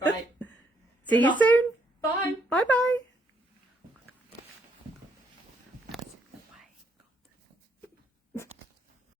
Right. See you soon. Bye. Bye bye.